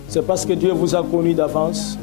c'est parce que Dieu vous a connu d'avance,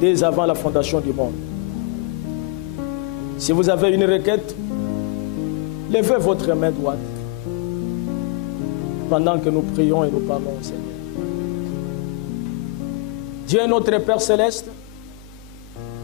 dès avant la fondation du monde. Si vous avez une requête, levez votre main droite pendant que nous prions et nous parlons au Seigneur. Dieu notre Père Céleste,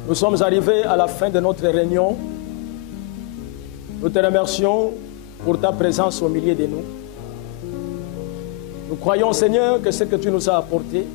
nous sommes arrivés à la fin de notre réunion. Nous te remercions pour ta présence au milieu de nous. Nous croyons, Seigneur, que ce que tu nous as apporté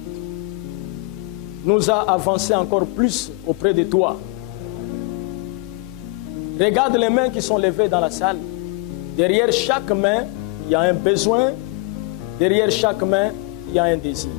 nous a avancé encore plus auprès de toi. Regarde les mains qui sont levées dans la salle. Derrière chaque main, il y a un besoin. Derrière chaque main, il y a un désir.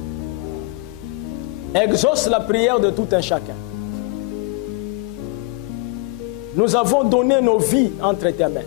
Exauce la prière de tout un chacun. Nous avons donné nos vies entre tes mains.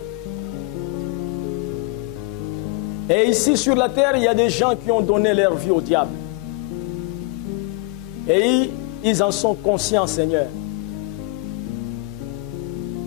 Et ici sur la terre, il y a des gens qui ont donné leur vie au diable. Et ils en sont conscients, Seigneur.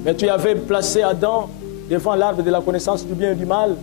Mais tu avais placé Adam devant l'arbre de la connaissance du bien et du mal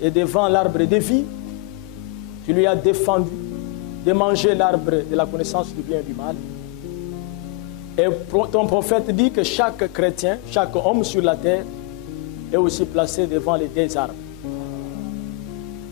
et devant l'arbre de vie. Tu lui as défendu. de manger l'arbre de la connaissance du bien et du mal. Et ton prophète dit que chaque chrétien, chaque homme sur la terre est aussi placé devant les deux arbres.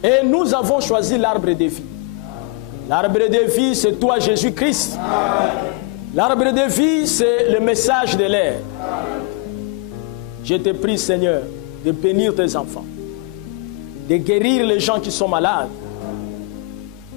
Et nous avons choisi l'arbre de vie. L'arbre de vie, c'est toi, Jésus-Christ. L'arbre de vie, c'est le message de l'air. Je te prie, Seigneur, de bénir tes enfants, de guérir les gens qui sont malades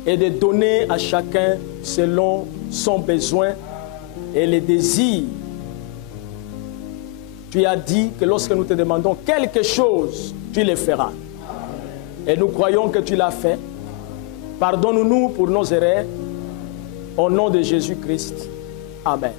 et de donner à chacun selon son besoin et les désirs. Tu as dit que lorsque nous te demandons quelque chose, tu le feras. Et nous croyons que tu l'as fait. Pardonne-nous pour nos erreurs. Au nom de Jésus-Christ. Amen.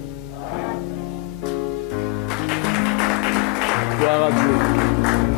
Gloire à Dieu.